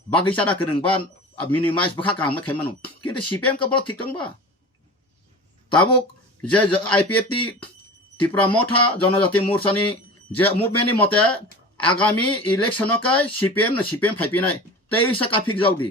বাগিচারা করোংবান মিনিমাইজ বখা কাম খাইমানো কিন্তু সিপিএম কা বড় ঠিক দংবা তাবুক যে IPF টি ত্রিপুরা মঠা জনজাতি মোর্চানি যে মুভমেন্টনি মতে আগামী ইলেকশনকায় সিপিএম ফাইপিনাই তেইসা কাফিক যাওদি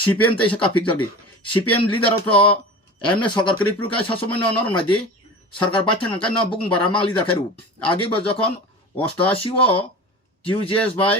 CPM তেইসা কাফিক যাওদি CPM লিডার তো এমনে সরকার করি প্রকাশ শাসময় নর নাদি সরকার বাচ্চা কান বুং বারামা লিডার খাইরু আগে যখন 88 টিউজেস বাই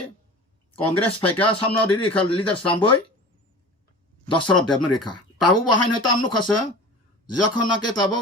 কংগ্রেস ফাইকা সামনা রেখা লিডার সামবই দশরথ দেবন রেখা তাবু বাহাই নয় তাম নুখাসে যখন নাকে তাবু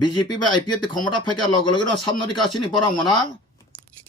বিজেপি বা IPF ক্ষমতা ফাইকা লগে লগে সামনা রেখা আসিনি বড় মনা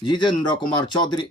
জিতেন্দ্র কুমার চৌধুরী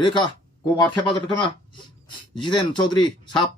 রেখা কুমার হেফাজত থাকা জিতেন চৌধুরী সাপ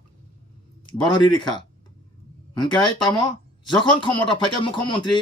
বনরি রেখা হংকাই তামো যখন ক্ষমতা ফাইকা মুখ্যমন্ত্রী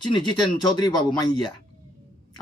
চিনি জিতেন চৌধুরী বাবু মাইয়া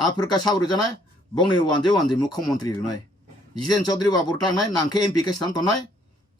আফ্রিকা সাউরি জানায় বংনি ওয়ানজে মুখ্যমন্ত্রী নয় জিতেন চৌধুরী বাবুর টাংনায় নাংকে MP কে স্থান তনায়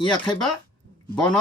ইয়া খাইবা বন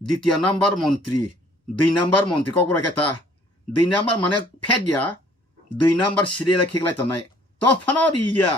দ্বিতীয় নাম্বার মন্ত্রী 2 নাম্বার মন্ত্রী ককরা কেতা 2 নাম্বার মানে ফেডিয়া 2 নাম্বার সিরিয়াল খেগলাই তনায় তো ফানো ইয়া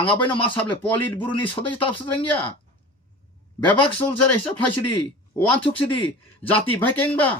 আঙাবাইনো মা সাবলে পলিট বুরুনি সদস্য তাপসদ্রেঙ্গিয়া বেবাক সোলজার হিসাব ফাইসিদি ওয়ান থুকসিদি জাতি ভাইকেংবা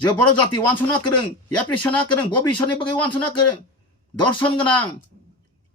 যে বড় জাতি ওয়ানসনা করং এপ্রিসনা করং ভবিষ্যনি বগে ওয়ানসনা করং দর্শন গনাং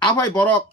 আবাই বরক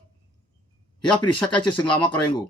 याप्रि साकाइसे जों लामा करायंगौ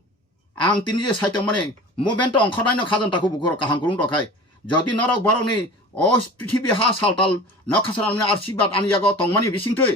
आं तिनि जे साइतं माने मुभमेन्ट अंखरनायनो खाजनताखौ बुखर काहां कुरुं दखाय जदि नरक बारनि अ पृथ्वी हा सालताल नखासरानि आशीर्वाद आनि जागो तंमानि बिसिंथै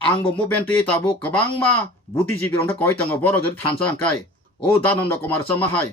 आंबो मुभमेन्ट ताबो गोबांमा बुद्धिजीबि रंथा कय तंग बर जदि थानसा अंकाय ओ दानन्द कुमार समाहाय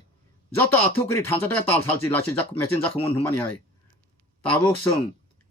जत आथुकरि थानसा तका ताल थालसि लासि जाक मेचिन जाखमोन हुमानि हाय ताबो जों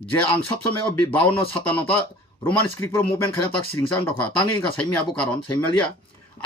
जे आं सब समय 52 57ता रोमान स्क्रिप्ट मुभमेन्ट खाना ताक सिरिंसां दखा तांनि इंका साइमियाबो कारण साइमालिया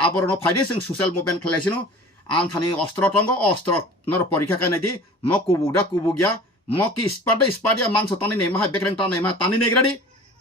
आबरनो फाइदे जों सोशल मुभमेन्ट खालायसिनो आं थानि अस्त्र तंग अस्त्र नर परीक्षा कायनायदि म कुबुदा कुबुगिया म कि स्पाडिया मांस तानि नेमा बेक्रें तानि मा तानि नेग्रादि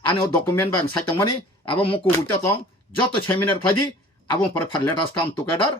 आनि डकुमेन्ट बां साइतंमानि आबो म कुबुता तं जत सेमिनार फाइदि आबो पर let us come together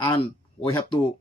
and we have to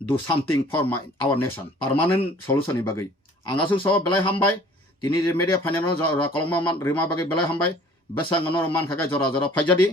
do something for our nation permanent solution bagai angasung so belai hambai tini media financial koloma man rima bagai belai hambai besang nor man khagai jora jora faijadi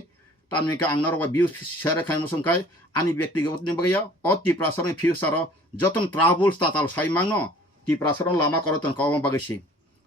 tamika angnor wa views share khai musungkai ani byaktigot ni bagaya oti prasarni future joton trouble tatal saimangno ti prasaron lama koroton kawam bagasi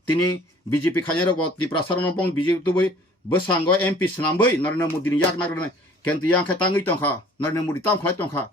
tini BJP khanyaro ti prasaron pong BJP tuboi besango MP snamboi Narendra Modi ni yak nagrane কিন্তু young খাই তাঙ্গি তংখা নরেন্দ্র মোদি তাম খাই Tankha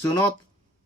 সুনত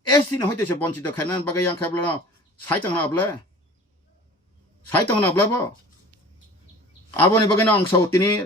AC ন হইতেছে বঞ্চিত খাইনান বাগে young খাইবলা saitang na bo aboni bagino ang sautini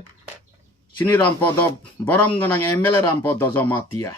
sini rampodo boram ganang MLA rampodo jamatia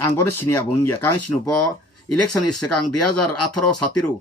ang bodo sini abong ya kang sinu bo election is sekang 2018 satiru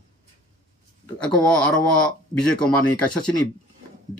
ako aro Bijay Kumar ni kaisa sini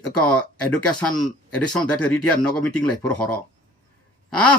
ko education edition that retian no meeting lai pur horo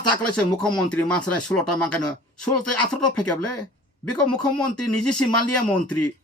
takle se mukhyamantri masra sulota mangkano sulte athro phekable biko mukhyamantri niji si malia mantri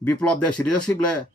biplab de leadership le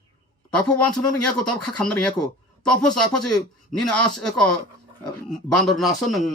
tapu wansuno ngako tap khamna ngako tapu sakpa je nina as ko bandor nason nang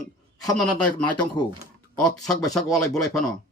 hamna nai tongkhu ot sak walai bulai phano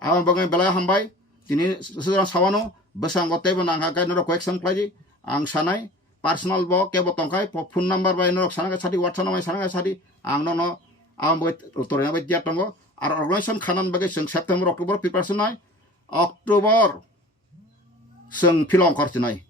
awan bangai belai hambai tini sudara sawano besang gote banang ka no question plaji ang sanai personal bo ke bo tongkai phone number bai no sanai sadi whatsapp mai sanai sadi ang no awan bo torena bai dia tongo ar organization khanan bagai sing September October preparation nai October sing pilong kortinai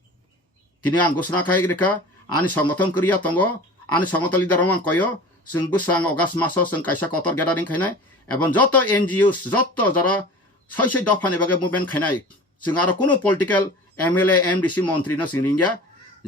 tini ang gusna kai greka ani samatan kriya tongo ani samatan leader mang koyo sing busang August maso sing kaisa kotor gathering khainai ebon joto NGOs joto jara soisoi dofane bagai movement khainai sing aro kono political MLA MDC মন্ত্রী no sing ringya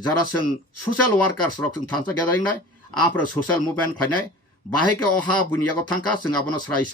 jara sing social workers rok sing thansa gathering nai apro social movement khainai bahike oha bunia ko thangka sing abono srai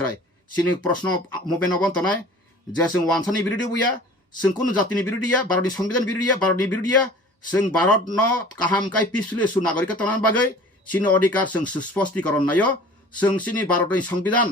sini proshno movement obon tonai je sing wansani birodi buya sing kono jatini birodiya baroni সংবিধান birodiya baroni birodiya sing barot no kaham kai peacefully su nagarika tonan bagai sini odikar sing suspostikaron nayo sing sini baroni সংবিধান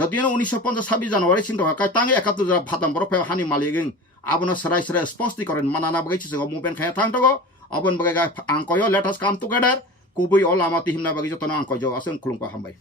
যদিও 1950 জানুয়ারি Singh kai tangi 71 jara bhatam borok phe hani maliging abono srai spostikaron manana bagai sing movement khaya thangtago abon bagai angkoyo let us come together kubui all amati himna bagai jotona angkojo aseng khulungpa hambai